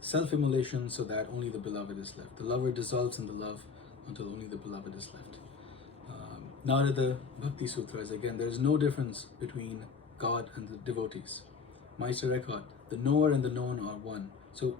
Self-immolation so that only the beloved is left. The lover dissolves in the love until only the beloved is left. Narada Bhakti Sutras, again, there is no difference between God and the devotees. Meister Eckhart, the knower and the known are one. So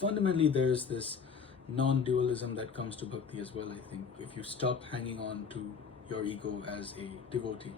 fundamentally there's this non-dualism that comes to bhakti as well, I think, if you stop hanging on to your ego as a devotee.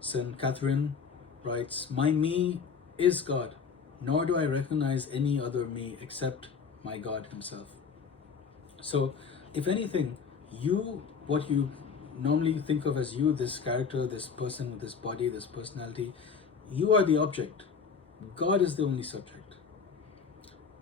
Saint Catherine writes, my me is God, nor do I recognize any other me except my God himself. So if anything, what you normally think of as you, this character, this person with this body, this personality, you are the object. God is the only subject.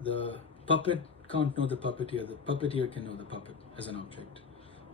The puppet can't know the puppeteer. The puppeteer can know the puppet as an object.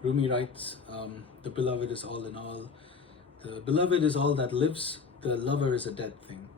Rumi writes, the beloved is all in all. The beloved is all that lives. The lover is a dead thing.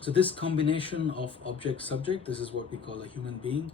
So this combination of object-subject, this is what we call a human being.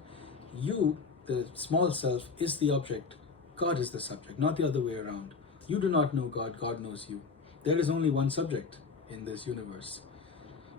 You, the small self, is the object. God is the subject, not the other way around. You do not know God, God knows you. There is only one subject in this universe,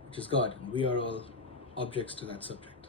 which is God, and we are all objects to that subject.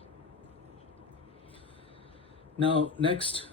Now, next,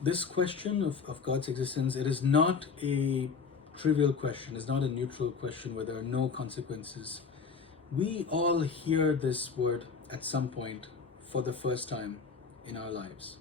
this question of God's existence, it is not a trivial question, it's not a neutral question where there are no consequences. We all hear this word at some point for the first time in our lives.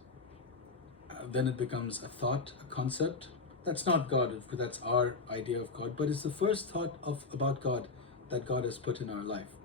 Then it becomes a thought, a concept. That's not God, because that's our idea of God, but it's the first thought about God that God has put in our life.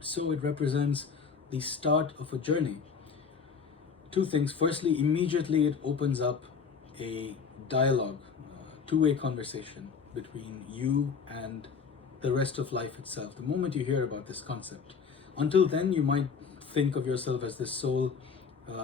So it represents the start of a journey. Two things. Firstly, immediately it opens up a dialogue, two-way conversation between you and the rest of life itself, the moment you hear about this concept. Until then, you might think of yourself as this soul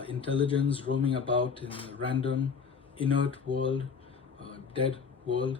intelligence roaming about in a random, inert world, dead world,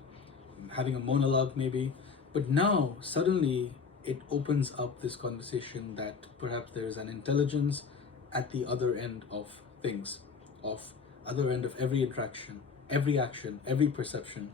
having a monologue maybe. But now, suddenly, it opens up this conversation that perhaps there is an intelligence at the other end of things, of other end of every interaction, every action, every perception.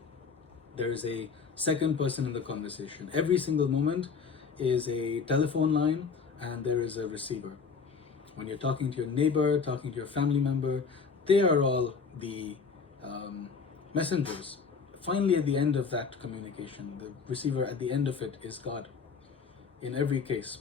There is a second person in the conversation. Every single moment is a telephone line and there is a receiver. When you're talking to your neighbor, talking to your family member, they are all the messengers. Finally, at the end of that communication, the receiver at the end of it is God. In every case,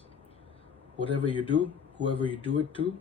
whatever you do, whoever you do it to,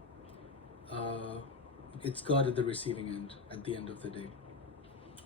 it's God at the receiving end at the end of the day.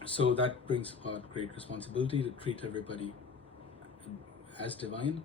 So that brings about great responsibility to treat everybody as divine.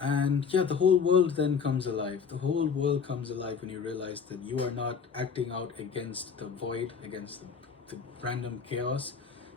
And yeah, the whole world then comes alive. The whole world comes alive when you realize that you are not acting out against the void, against the random chaos,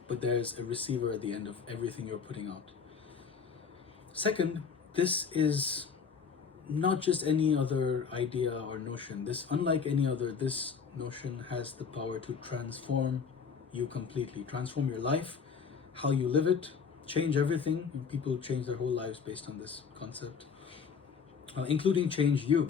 but there's a receiver at the end of everything you're putting out. Second, this is not just any other idea or notion. This, unlike any other, this notion has the power to transform you completely, transform your life, how you live it, change everything. People change their whole lives based on this concept, including change you.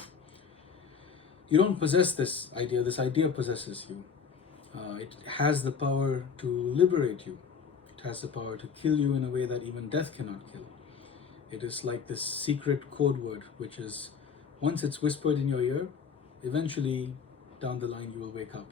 You don't possess this idea possesses you. It has the power to liberate you. It has the power to kill you in a way that even death cannot kill. It is like this secret code word, which is, once it's whispered in your ear, eventually down the line you will wake up.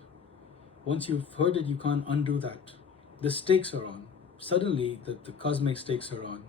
Once you've heard it, you can't undo that. The stakes are on. Suddenly, the cosmic stakes are on,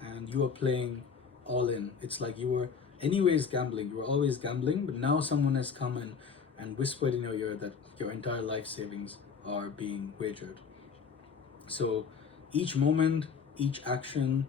and you are playing all in. It's like you were anyways gambling. You were always gambling, but now someone has come in and whispered in your ear that your entire life savings are being wagered. So each moment, each action,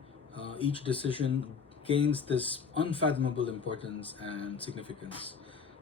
each decision gains this unfathomable importance and significance.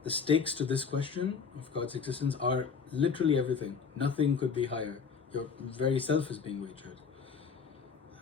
The stakes to this question of God's existence are literally everything. Nothing could be higher. Your very self is being wagered.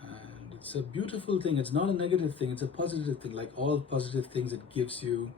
And it's a beautiful thing. It's not a negative thing. It's a positive thing. Like all positive things, it gives you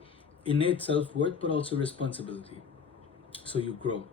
innate self-worth, but also responsibility. So you grow.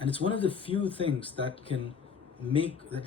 And it's one of the few things that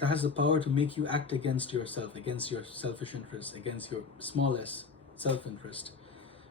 has the power to make you act against yourself, against your selfish interest, against your small s, self-interest,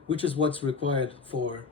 which is what's required for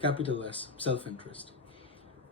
capital S, self-interest.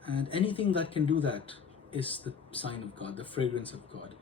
And anything that can do that is the sign of God, the fragrance of God.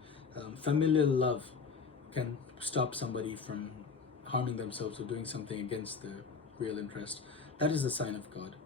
Familial love can stop somebody from harming themselves or doing something against their real interest. That is the sign of God.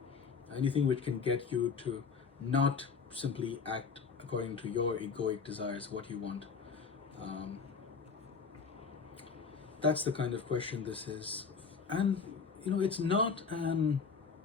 Anything which can get you to not simply act according to your egoic desires, what you want. That's the kind of question this is. And it's not an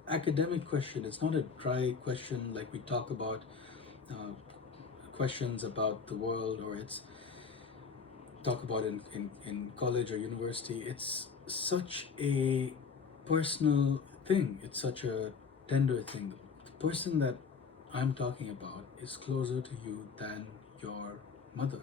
academic question. It's not a dry question like we talk about questions about the world, or it's talk about in college or university. It's such a personal thing. It's such a tender thing. The person that I'm talking about is closer to you than your mother,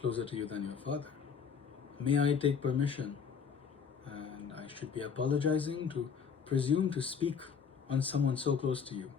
closer to you than your father. May I take permission? And I should be apologizing to presume to speak on someone so close to you,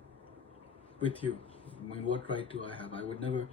with you. I mean, what right do I have? I would never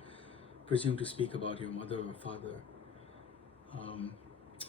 presume to speak about your mother or father.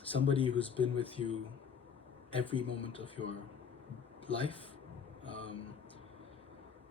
Somebody who's been with you every moment of your life.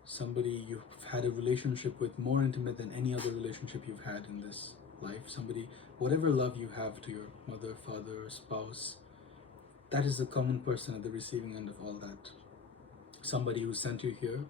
Somebody you've had a relationship with more intimate than any other relationship you've had in this life. Somebody, whatever love you have to your mother, father, spouse, that is the common person at the receiving end of all that. Somebody who sent you here,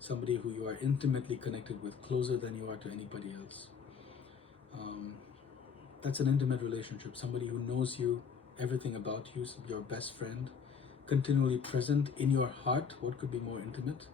somebody who you are intimately connected with, closer than you are to anybody else. That's an intimate relationship. Somebody who knows you, everything about you, your best friend, continually present in your heart. What could be more intimate?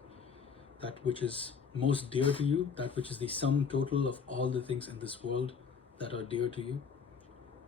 That which is most dear to you, that which is the sum total of all the things in this world that are dear to you,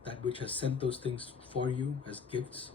that which has sent those things for you as gifts,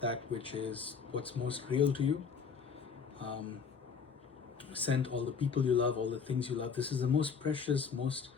that which is what's most real to you, sent all the people you love, all the things you love. This is the most precious, most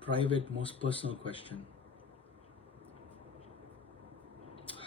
private, most personal question.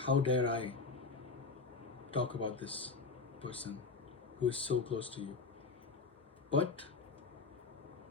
how dare I talk about this person who is so close to you? But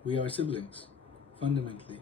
we are siblings, fundamentally.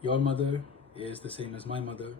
Your mother is the same as my mother,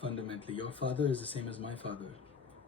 fundamentally. Your father is the same as my father.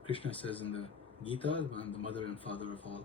Krishna says in the Gita, I'm the mother and father of all.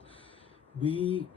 We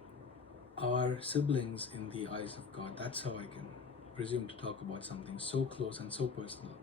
are siblings in the eyes of God. That's how I can presume to talk about something so close and so personal.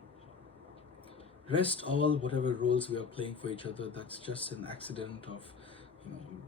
Rest all whatever roles we are playing for each other, that's just an accident of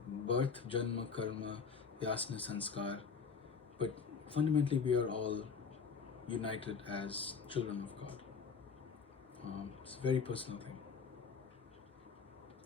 birth, janma, karma, vyasana, sanskar. But fundamentally we are all united as children of God. It's a very personal thing.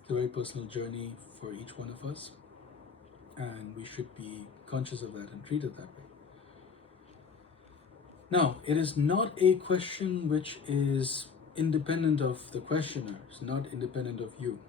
It's a very personal journey for each one of us, and we should be conscious of that and treat it that way. Now, it is not a question which is independent of the questioner. It's not independent of you.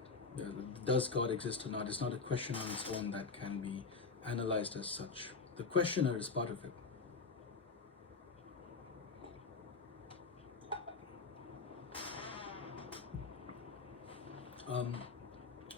Does God exist or not? It's not a question on its own that can be analyzed as such. The questioner is part of it.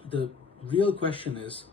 The real question is,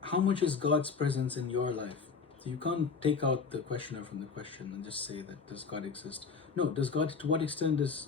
how much is God's presence in your life? So you can't take out the questioner from the question and just say that, does God exist? No, to what extent does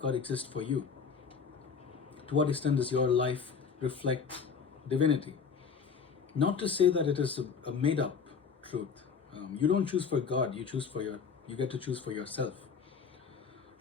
God exist for you? To what extent does your life reflect divinity? Not to say that it is a made-up truth. You don't choose for God, you get to choose for yourself.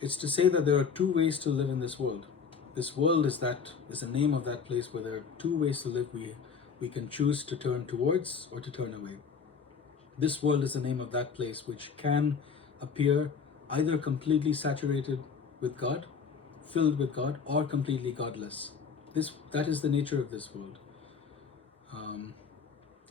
It's to say that there are two ways to live in this world. This world is the name of that place where there are two ways to live. We can choose to turn towards or to turn away. This world is the name of that place which can appear either completely saturated with God, filled with God, or completely godless. That is the nature of this world.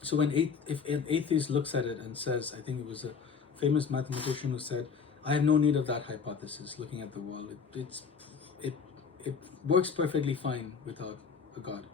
So if an atheist looks at it and says, I think it was a famous mathematician who said, I have no need of that hypothesis, looking at the world. It works perfectly fine without a God.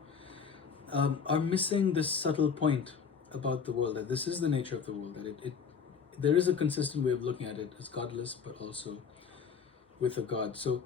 Are missing this subtle point about the world, that this is the nature of the world, that there is a consistent way of looking at it as godless, but also with a God. So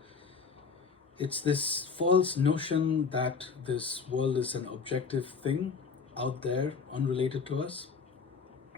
it's this false notion that this world is an objective thing out there, unrelated to us,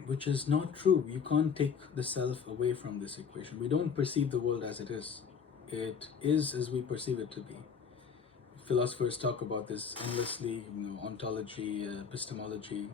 which is not true. You can't take the self away from this equation. We don't perceive the world as it is. It is as we perceive it to be. Philosophers talk about this endlessly, ontology, epistemology,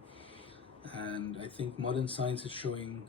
and I think modern science is showing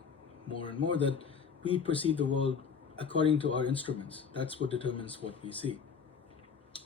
more and more that we perceive the world according to our instruments. That's what determines what we see.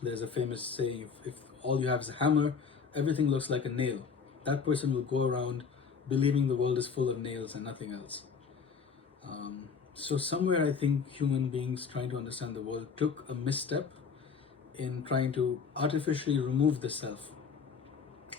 There's a famous saying, if all you have is a hammer, everything looks like a nail. That person will go around believing the world is full of nails and nothing else. So somewhere I think human beings trying to understand the world took a misstep in trying to artificially remove the self,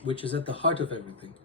which is at the heart of everything,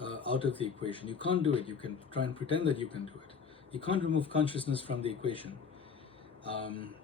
out of the equation. You can't do it. You can try and pretend that you can do it. You can't remove consciousness from the equation.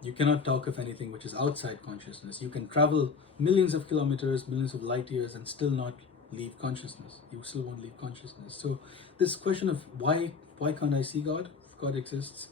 You cannot talk of anything which is outside consciousness. You can travel millions of kilometers, millions of light years, and still not leave consciousness. You still won't leave consciousness. So this question of why can't I see God, if God exists,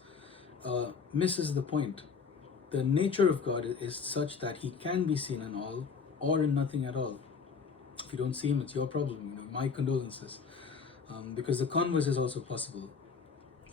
misses the point. The nature of God is such that he can be seen in all or in nothing at all. If you don't see him, it's your problem. My condolences. Because the converse is also possible.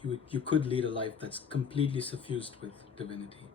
You could lead a life that's completely suffused with divinity.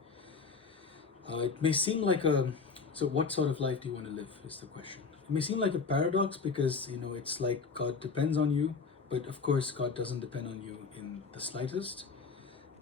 It may seem like so what sort of life do you want to live is the question. It may seem like a paradox because, it's like God depends on you, but of course God doesn't depend on you in the slightest.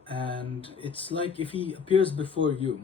And it's like if he appears before you,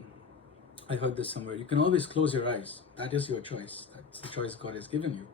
I heard this somewhere, you can always close your eyes. That is your choice. That's the choice God has given you.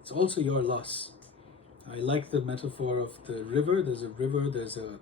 It's also your loss. I like the metaphor of the river. There's a river, there's a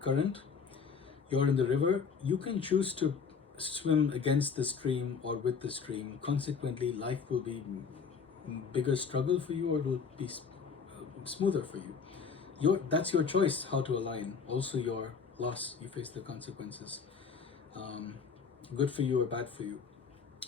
current. You're in the river. You can choose to swim against the stream or with the stream. Consequently, life will be bigger struggle for you, or it will be smoother for you. That's your choice how to align. Also your loss. You face the consequences. Good for you or bad for you.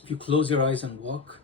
If you close your eyes and walk,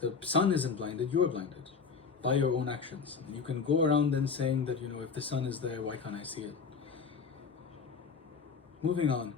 the sun isn't blinded, you are blinded by your own actions. And you can go around then saying that, if the sun is there, why can't I see it? Moving on.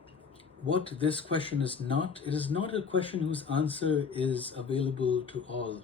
what this question is not, it is not a question whose answer is available to all.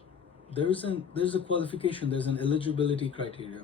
There's a qualification, there's an eligibility criteria.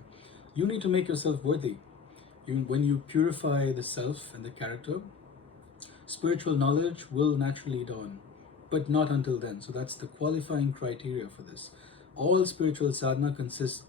You need to make yourself worthy. When you purify the self and the character, spiritual knowledge will naturally dawn, but not until then. So that's the qualifying criteria for this. All spiritual sadhana consists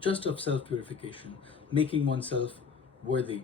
just of self purification, making oneself worthy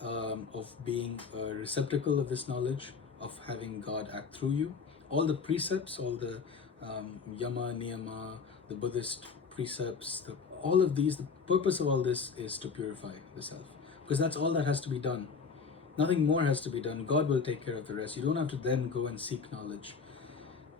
of being a receptacle of this knowledge, of having God act through you. All the precepts, all the yama, niyama, the Buddhist precepts, all of these, the purpose of all this is to purify the self. Because that's all that has to be done. Nothing more has to be done. God will take care of the rest. You don't have to then go and seek knowledge.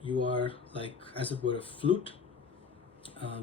You are like, as it were, a flute.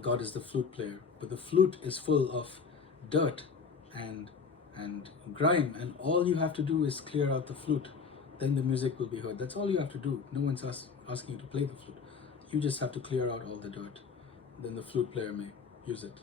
God is the flute player. But the flute is full of dirt and grime, and all you have to do is clear out the flute. Then the music will be heard. That's all you have to do. No one's asking you to play the flute. You just have to clear out all the dirt. Then the flute player may use it.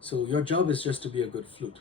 So your job is just to be a good flute.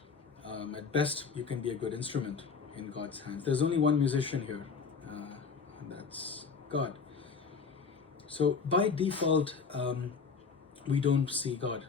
At best, you can be a good instrument in God's hands. There's only one musician here, and that's God. So by default, we don't see God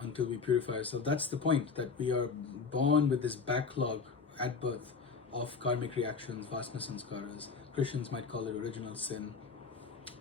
until we purify ourselves. That's the point, that we are born with this backlog at birth of karmic reactions, vasana sanskaras. Christians might call it original sin.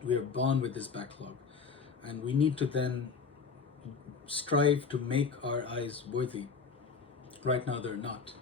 We are born with this backlog, and we need to then strive to make our eyes worthy. Right now they're not.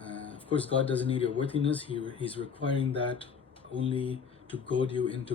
Of course, God doesn't need your worthiness. He's requiring that only to goad you into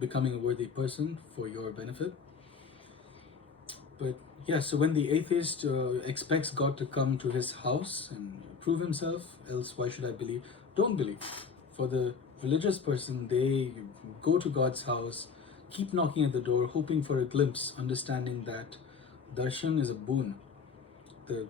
becoming a worthy person for your benefit. But yeah, so when the atheist expects God to come to his house and prove himself, else why should I believe? Don't believe. For the religious person, they go to God's house, keep knocking at the door, hoping for a glimpse, understanding that darshan is a boon. The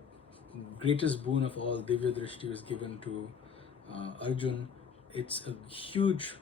greatest boon of all, Divya Drishti, was given to Arjun. It's a huge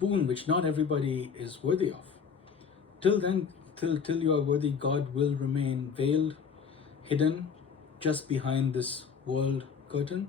boon which not everybody is worthy of. Till then, till you are worthy, God will remain veiled, hidden, just behind this world curtain.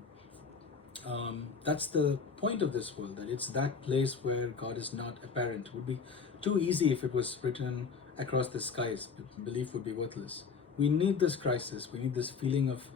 That's the point of this world, that it's that place where God is not apparent. It would be too easy if it was written across the skies. Belief would be worthless. We need this crisis, we need this feeling of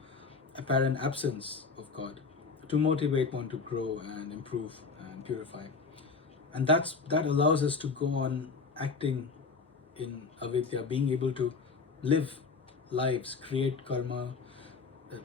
apparent absence of God to motivate one to grow and improve and purify. And that allows us to go on acting in avidya, being able to live lives, create karma,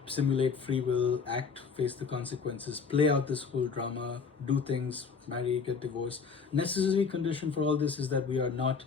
simulate free will, act, face the consequences, play out this whole drama, do things, marry, get divorced. Necessary condition for all this is that we are not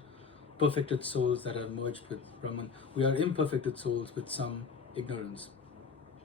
perfected souls that are merged with Brahman. We are imperfected souls with some ignorance.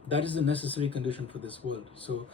That is the necessary condition for this world. So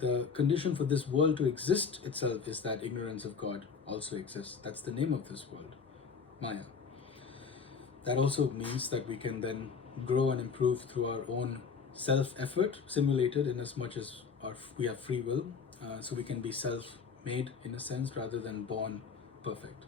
the condition for this world to exist itself is that ignorance of God also exists. That's the name of this world, Maya. That also means that we can then grow and improve through our own self-effort, simulated in as much as we have free will, so we can be self-made in a sense rather than born perfect.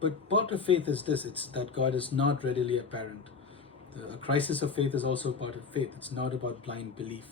But part of faith is this, it's that God is not readily apparent. A crisis of faith is also part of faith. It's not about blind belief.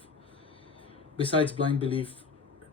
Besides, blind belief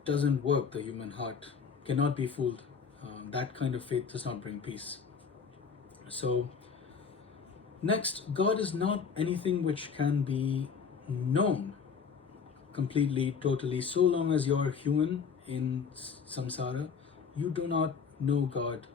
doesn't work. The human heart cannot be fooled. That kind of faith does not bring peace. So, next, God is not anything which can be known completely, totally. So long as you're human in samsara, you do not know God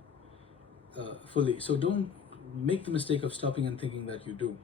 fully. So don't make the mistake of stopping and thinking that you do.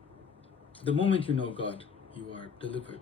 The moment you know God, you are delivered.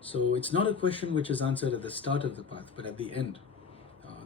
So it's not a question which is answered at the start of the path, but at the end.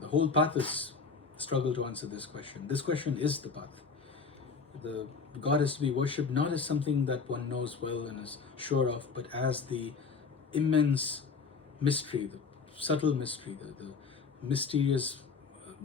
The whole path is struggle to answer this question. This question is the path. The God is to be worshipped not as something that one knows well and is sure of, but as the immense mystery, the subtle mystery, the mysterious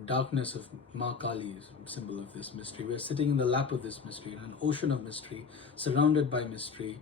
darkness of Ma Kali is a symbol of this mystery. We are sitting in the lap of this mystery, in an ocean of mystery, surrounded by mystery,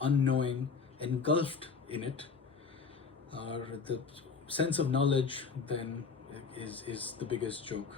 unknowing, engulfed in it. The sense of knowledge then is the biggest joke.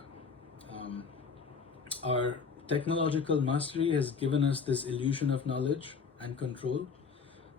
Our technological mastery has given us this illusion of knowledge and control,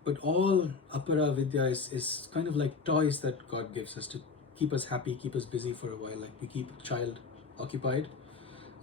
But all apara vidya is kind of like toys that God gives us to keep us happy, keep us busy for a while, like we keep a child occupied.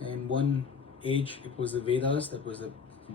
In one age, it was the Vedas, that was the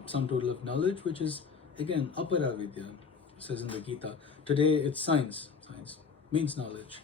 sum total of knowledge, which is again apara vidya, says in the Gita. Today it's science. Science means knowledge.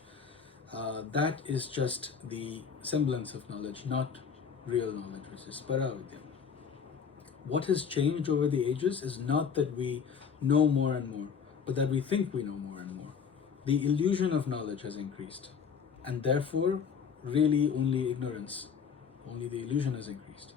That is just the semblance of knowledge, not real knowledge, which is para vidya. What has changed over the ages is not that we know more and more, but that we think we know more and more. The illusion of knowledge has increased, and therefore, really only ignorance, only the illusion has increased.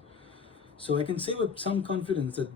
So I can say with some confidence that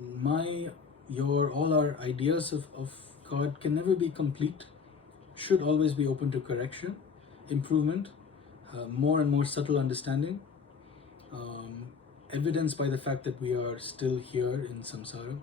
all our ideas of God can never be complete, should always be open to correction, improvement, more and more subtle understanding, evidenced by the fact that we are still here in samsara,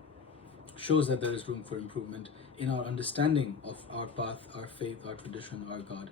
shows that there is room for improvement in our understanding of our path, our faith, our tradition, our God.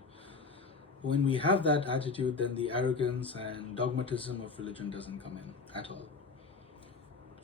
When we have that attitude, then the arrogance and dogmatism of religion doesn't come in at all.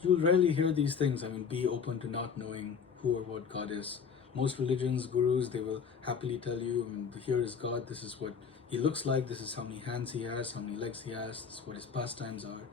You'll rarely hear these things. I mean, be open to not knowing who or what God is. Most religions, gurus, they will happily tell you, here is God, this is what he looks like, this is how many hands he has, how many legs he has, this is what his pastimes are.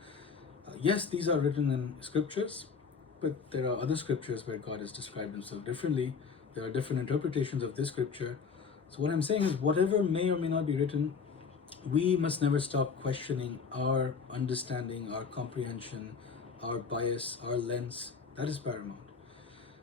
Yes, these are written in scriptures, but there are other scriptures where God has described himself differently. There are different interpretations of this scripture. So what I'm saying is, whatever may or may not be written, we must never stop questioning our understanding, our comprehension, our bias, our lens. That is paramount.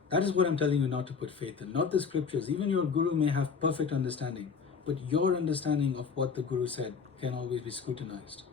That is what I'm telling you not to put faith in, not the scriptures. Even your guru may have perfect understanding, but your understanding of what the guru said can always be scrutinized.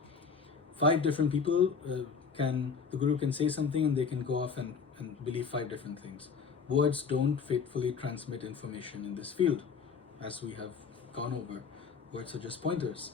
5 different people the guru can say something and they can go off and believe 5 different things. Words don't faithfully transmit information in this field, as we have gone over. Words are just pointers.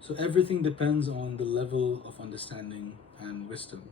So everything depends on the level of understanding and wisdom.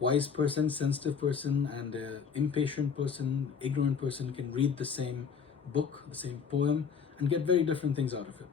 Wise person, sensitive person, and an impatient person, ignorant person can read the same book, the same poem, and get very different things out of it.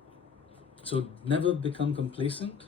So never become complacent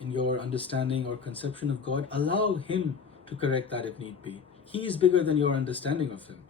in your understanding or conception of God. Allow him to correct that if need be. He is bigger than your understanding of him.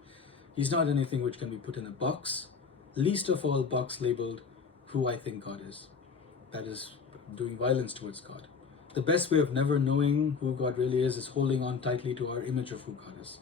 He's not anything which can be put in a box, least of all box labeled who I think God is. That is doing violence towards God. The best way of never knowing who God really is holding on tightly to our image of who God is.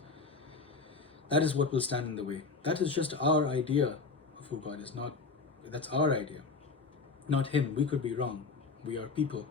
That is what will stand in the way. That is just our idea of who God is. That's our idea, not him. We could be wrong. We are people.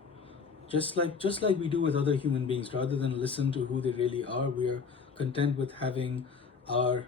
Just like we do with other human beings, rather than listen to who they really are, we are content with having our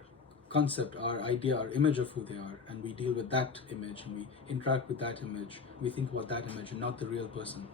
concept, our idea, our image of who they are, and we deal with that image and we interact with that image. We think about that image and not the real person.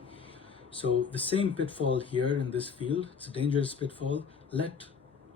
So the same pitfall here in this field, it's a dangerous pitfall. Let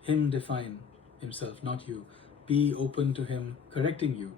him define himself, not you. Be open to him correcting you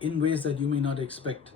in ways that you may not expect,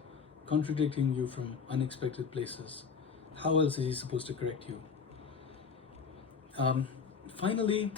contradicting you from unexpected places. How else is he supposed to correct you? Finally,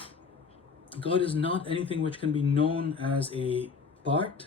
God is not anything which can be known as a part,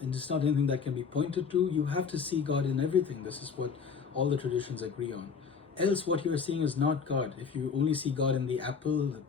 and it's not anything that can be pointed to. You have to see God in everything. This is what all the traditions agree on. Else what you are seeing is not God. If you only see God in the apple, the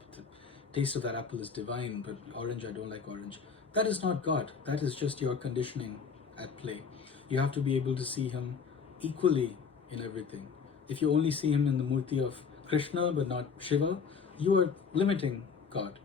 taste of that apple is divine, but orange, I don't like orange. That is not God. That is just your conditioning at play. You have to be able to see him equally in everything. If you only see him in the murti of Krishna but not Shiva, you are limiting God.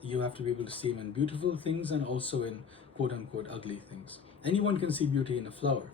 You have to be able to see him in beautiful things and also in quote-unquote ugly things. Anyone can see beauty in a flower.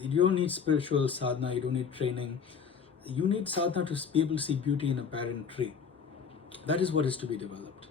You don't need spiritual sadhana, you don't need training. You need sadhana to be able to see beauty in a barren tree. That is what is to be developed.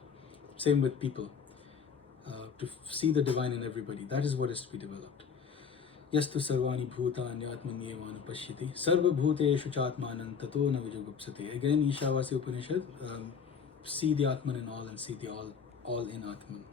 Same with people. To see the divine in everybody. That is what is to be developed. Yastu sarvani bhuta anyatmanyevana pashyati sarva bhuteshu chatmanan tato na vijagupsati. Again, Ishavasya Upanishad, see the Atman in all and see the all in Atman.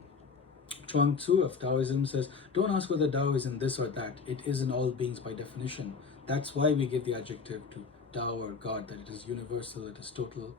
Chuang Tzu of Taoism says, don't ask whether Tao is in this or that. It is in all beings by definition. That's why we give the adjective to Tao or God, that it is universal, it is total.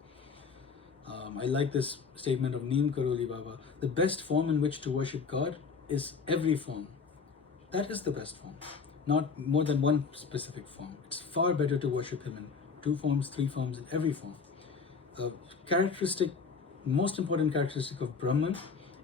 I like this statement of Neem Karoli Baba. The best form in which to worship God is every form. That is the best form, not more than one specific form. It's far better to worship him in 2 forms, 3 forms, in every form. Most important characteristic of Brahman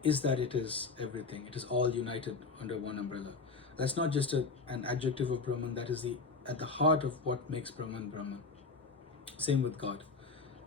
is that it is everything. It is all united under one umbrella. That's not just an adjective of Brahman, that is at the heart of what makes Brahman Brahman. Same with God.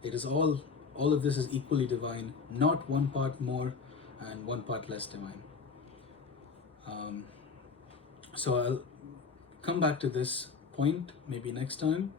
It is all of this is equally divine, not one part more and one part less divine. So I'll come back to this point maybe next time.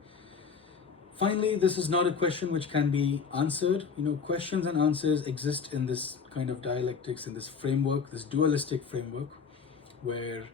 Finally, this is not a question which can be answered. Questions and answers exist in this kind of dialectics, in this framework, this dualistic framework, where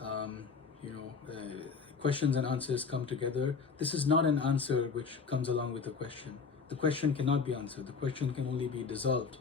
um, you know uh, questions and answers come together. This is not an answer which comes along with a question. The question cannot be answered. The question can only be dissolved.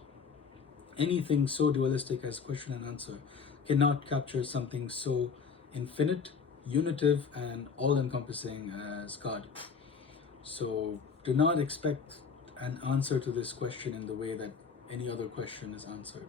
Anything so dualistic as question and answer cannot capture something so infinite, unitive, and all-encompassing as God. So do not expect an answer to this question in the way that any other question is answered.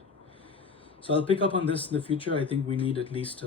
So I'll pick up on this in the future. I think we need at least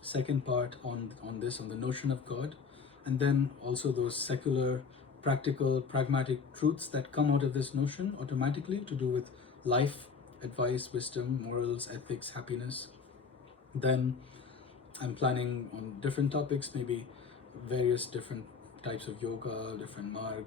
second part on this, on the notion of God, and then also those secular, practical, pragmatic truths that come out of this notion automatically to do with life, advice, wisdom, morals, ethics, happiness. Then I'm planning on different topics, maybe various different types of yoga, different marg,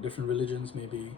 different religions maybe.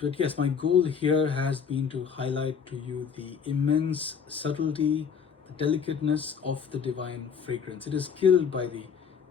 But yes, my goal here has been to highlight to you the immense subtlety, the delicateness of the divine fragrance. It is killed by the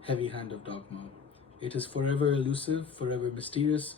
heavy hand of dogma. It is forever elusive, forever mysterious,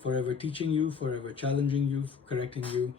forever teaching you, forever challenging you, correcting you.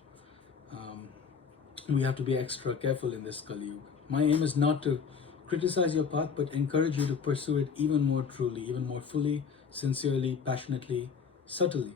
We have to be extra careful in this Kali Yuga. My aim is not to criticize your path, but encourage you to pursue it even more truly, even more fully, sincerely, passionately, subtly.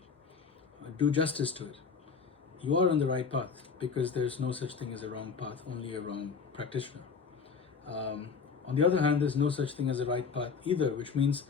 Do justice to it. You are on the right path, because there's no such thing as a wrong path, only a wrong practitioner. On the other hand, there's no such thing as a right path either, which means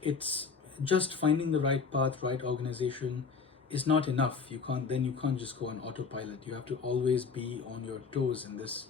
it's just finding the right path, right organization is not enough. You can't just go on autopilot. You have to always be on your toes in this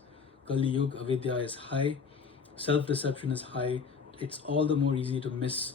Kali Yuga. Avidya is high, self-deception is high. It's all the more easy to miss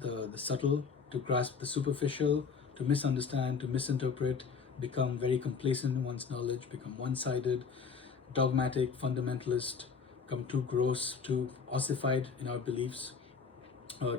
the subtle, to grasp the superficial, to misunderstand, to misinterpret, become very complacent in one's knowledge, become one-sided, dogmatic, fundamentalist, become too gross, too ossified in our beliefs,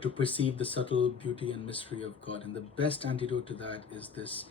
to perceive the subtle beauty and mystery of God. And the best antidote to that is this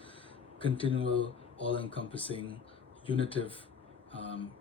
continual, all-encompassing, unitive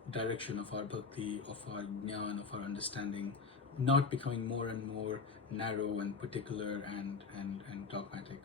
direction of our bhakti, of our jnana, of our understanding, not becoming more and more narrow and particular and dogmatic.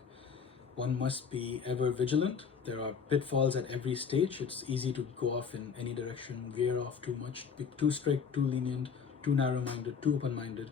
One must be ever vigilant. There are pitfalls at every stage. It's easy to go off in any direction, veer off too much, be too strict, too lenient, too narrow-minded, too open-minded,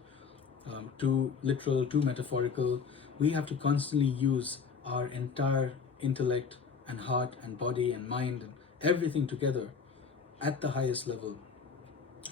too literal, too metaphorical. We have to constantly use our entire intellect and heart and body and mind and everything together at the highest level,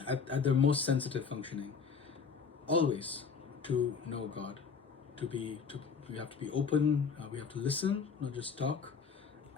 at their most sensitive functioning, always to know God, we have to be open, we have to listen, not just talk,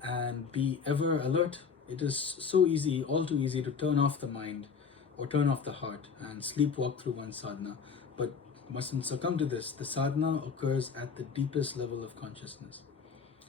and be ever alert. It is so easy, all too easy, to turn off the mind or turn off the heart and sleepwalk through one sadhana, but mustn't succumb to this. The sadhana occurs at the deepest level of consciousness.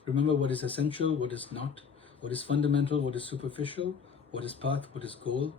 Remember what is essential, what is not, what is fundamental, what is superficial, what is path, what is goal.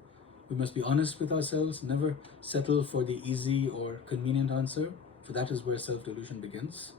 We must be honest with ourselves, never settle for the easy or convenient answer, for that is where self-delusion begins.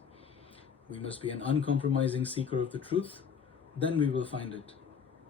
We must be an uncompromising seeker of the truth, then we will find it.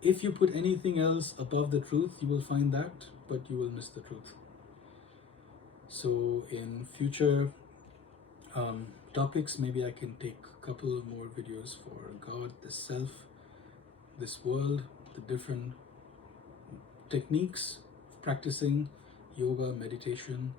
If you put anything else above the truth, you will find that, but you will miss the truth. So in future topics, maybe I can take a couple more videos for God, the self, this world, the different techniques of practicing yoga, meditation,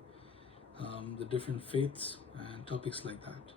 the different faiths and topics like that.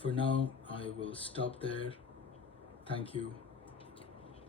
For now, I will stop there. Thank you.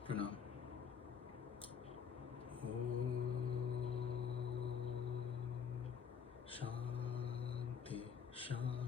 Pranam. Om Shanti Shanti.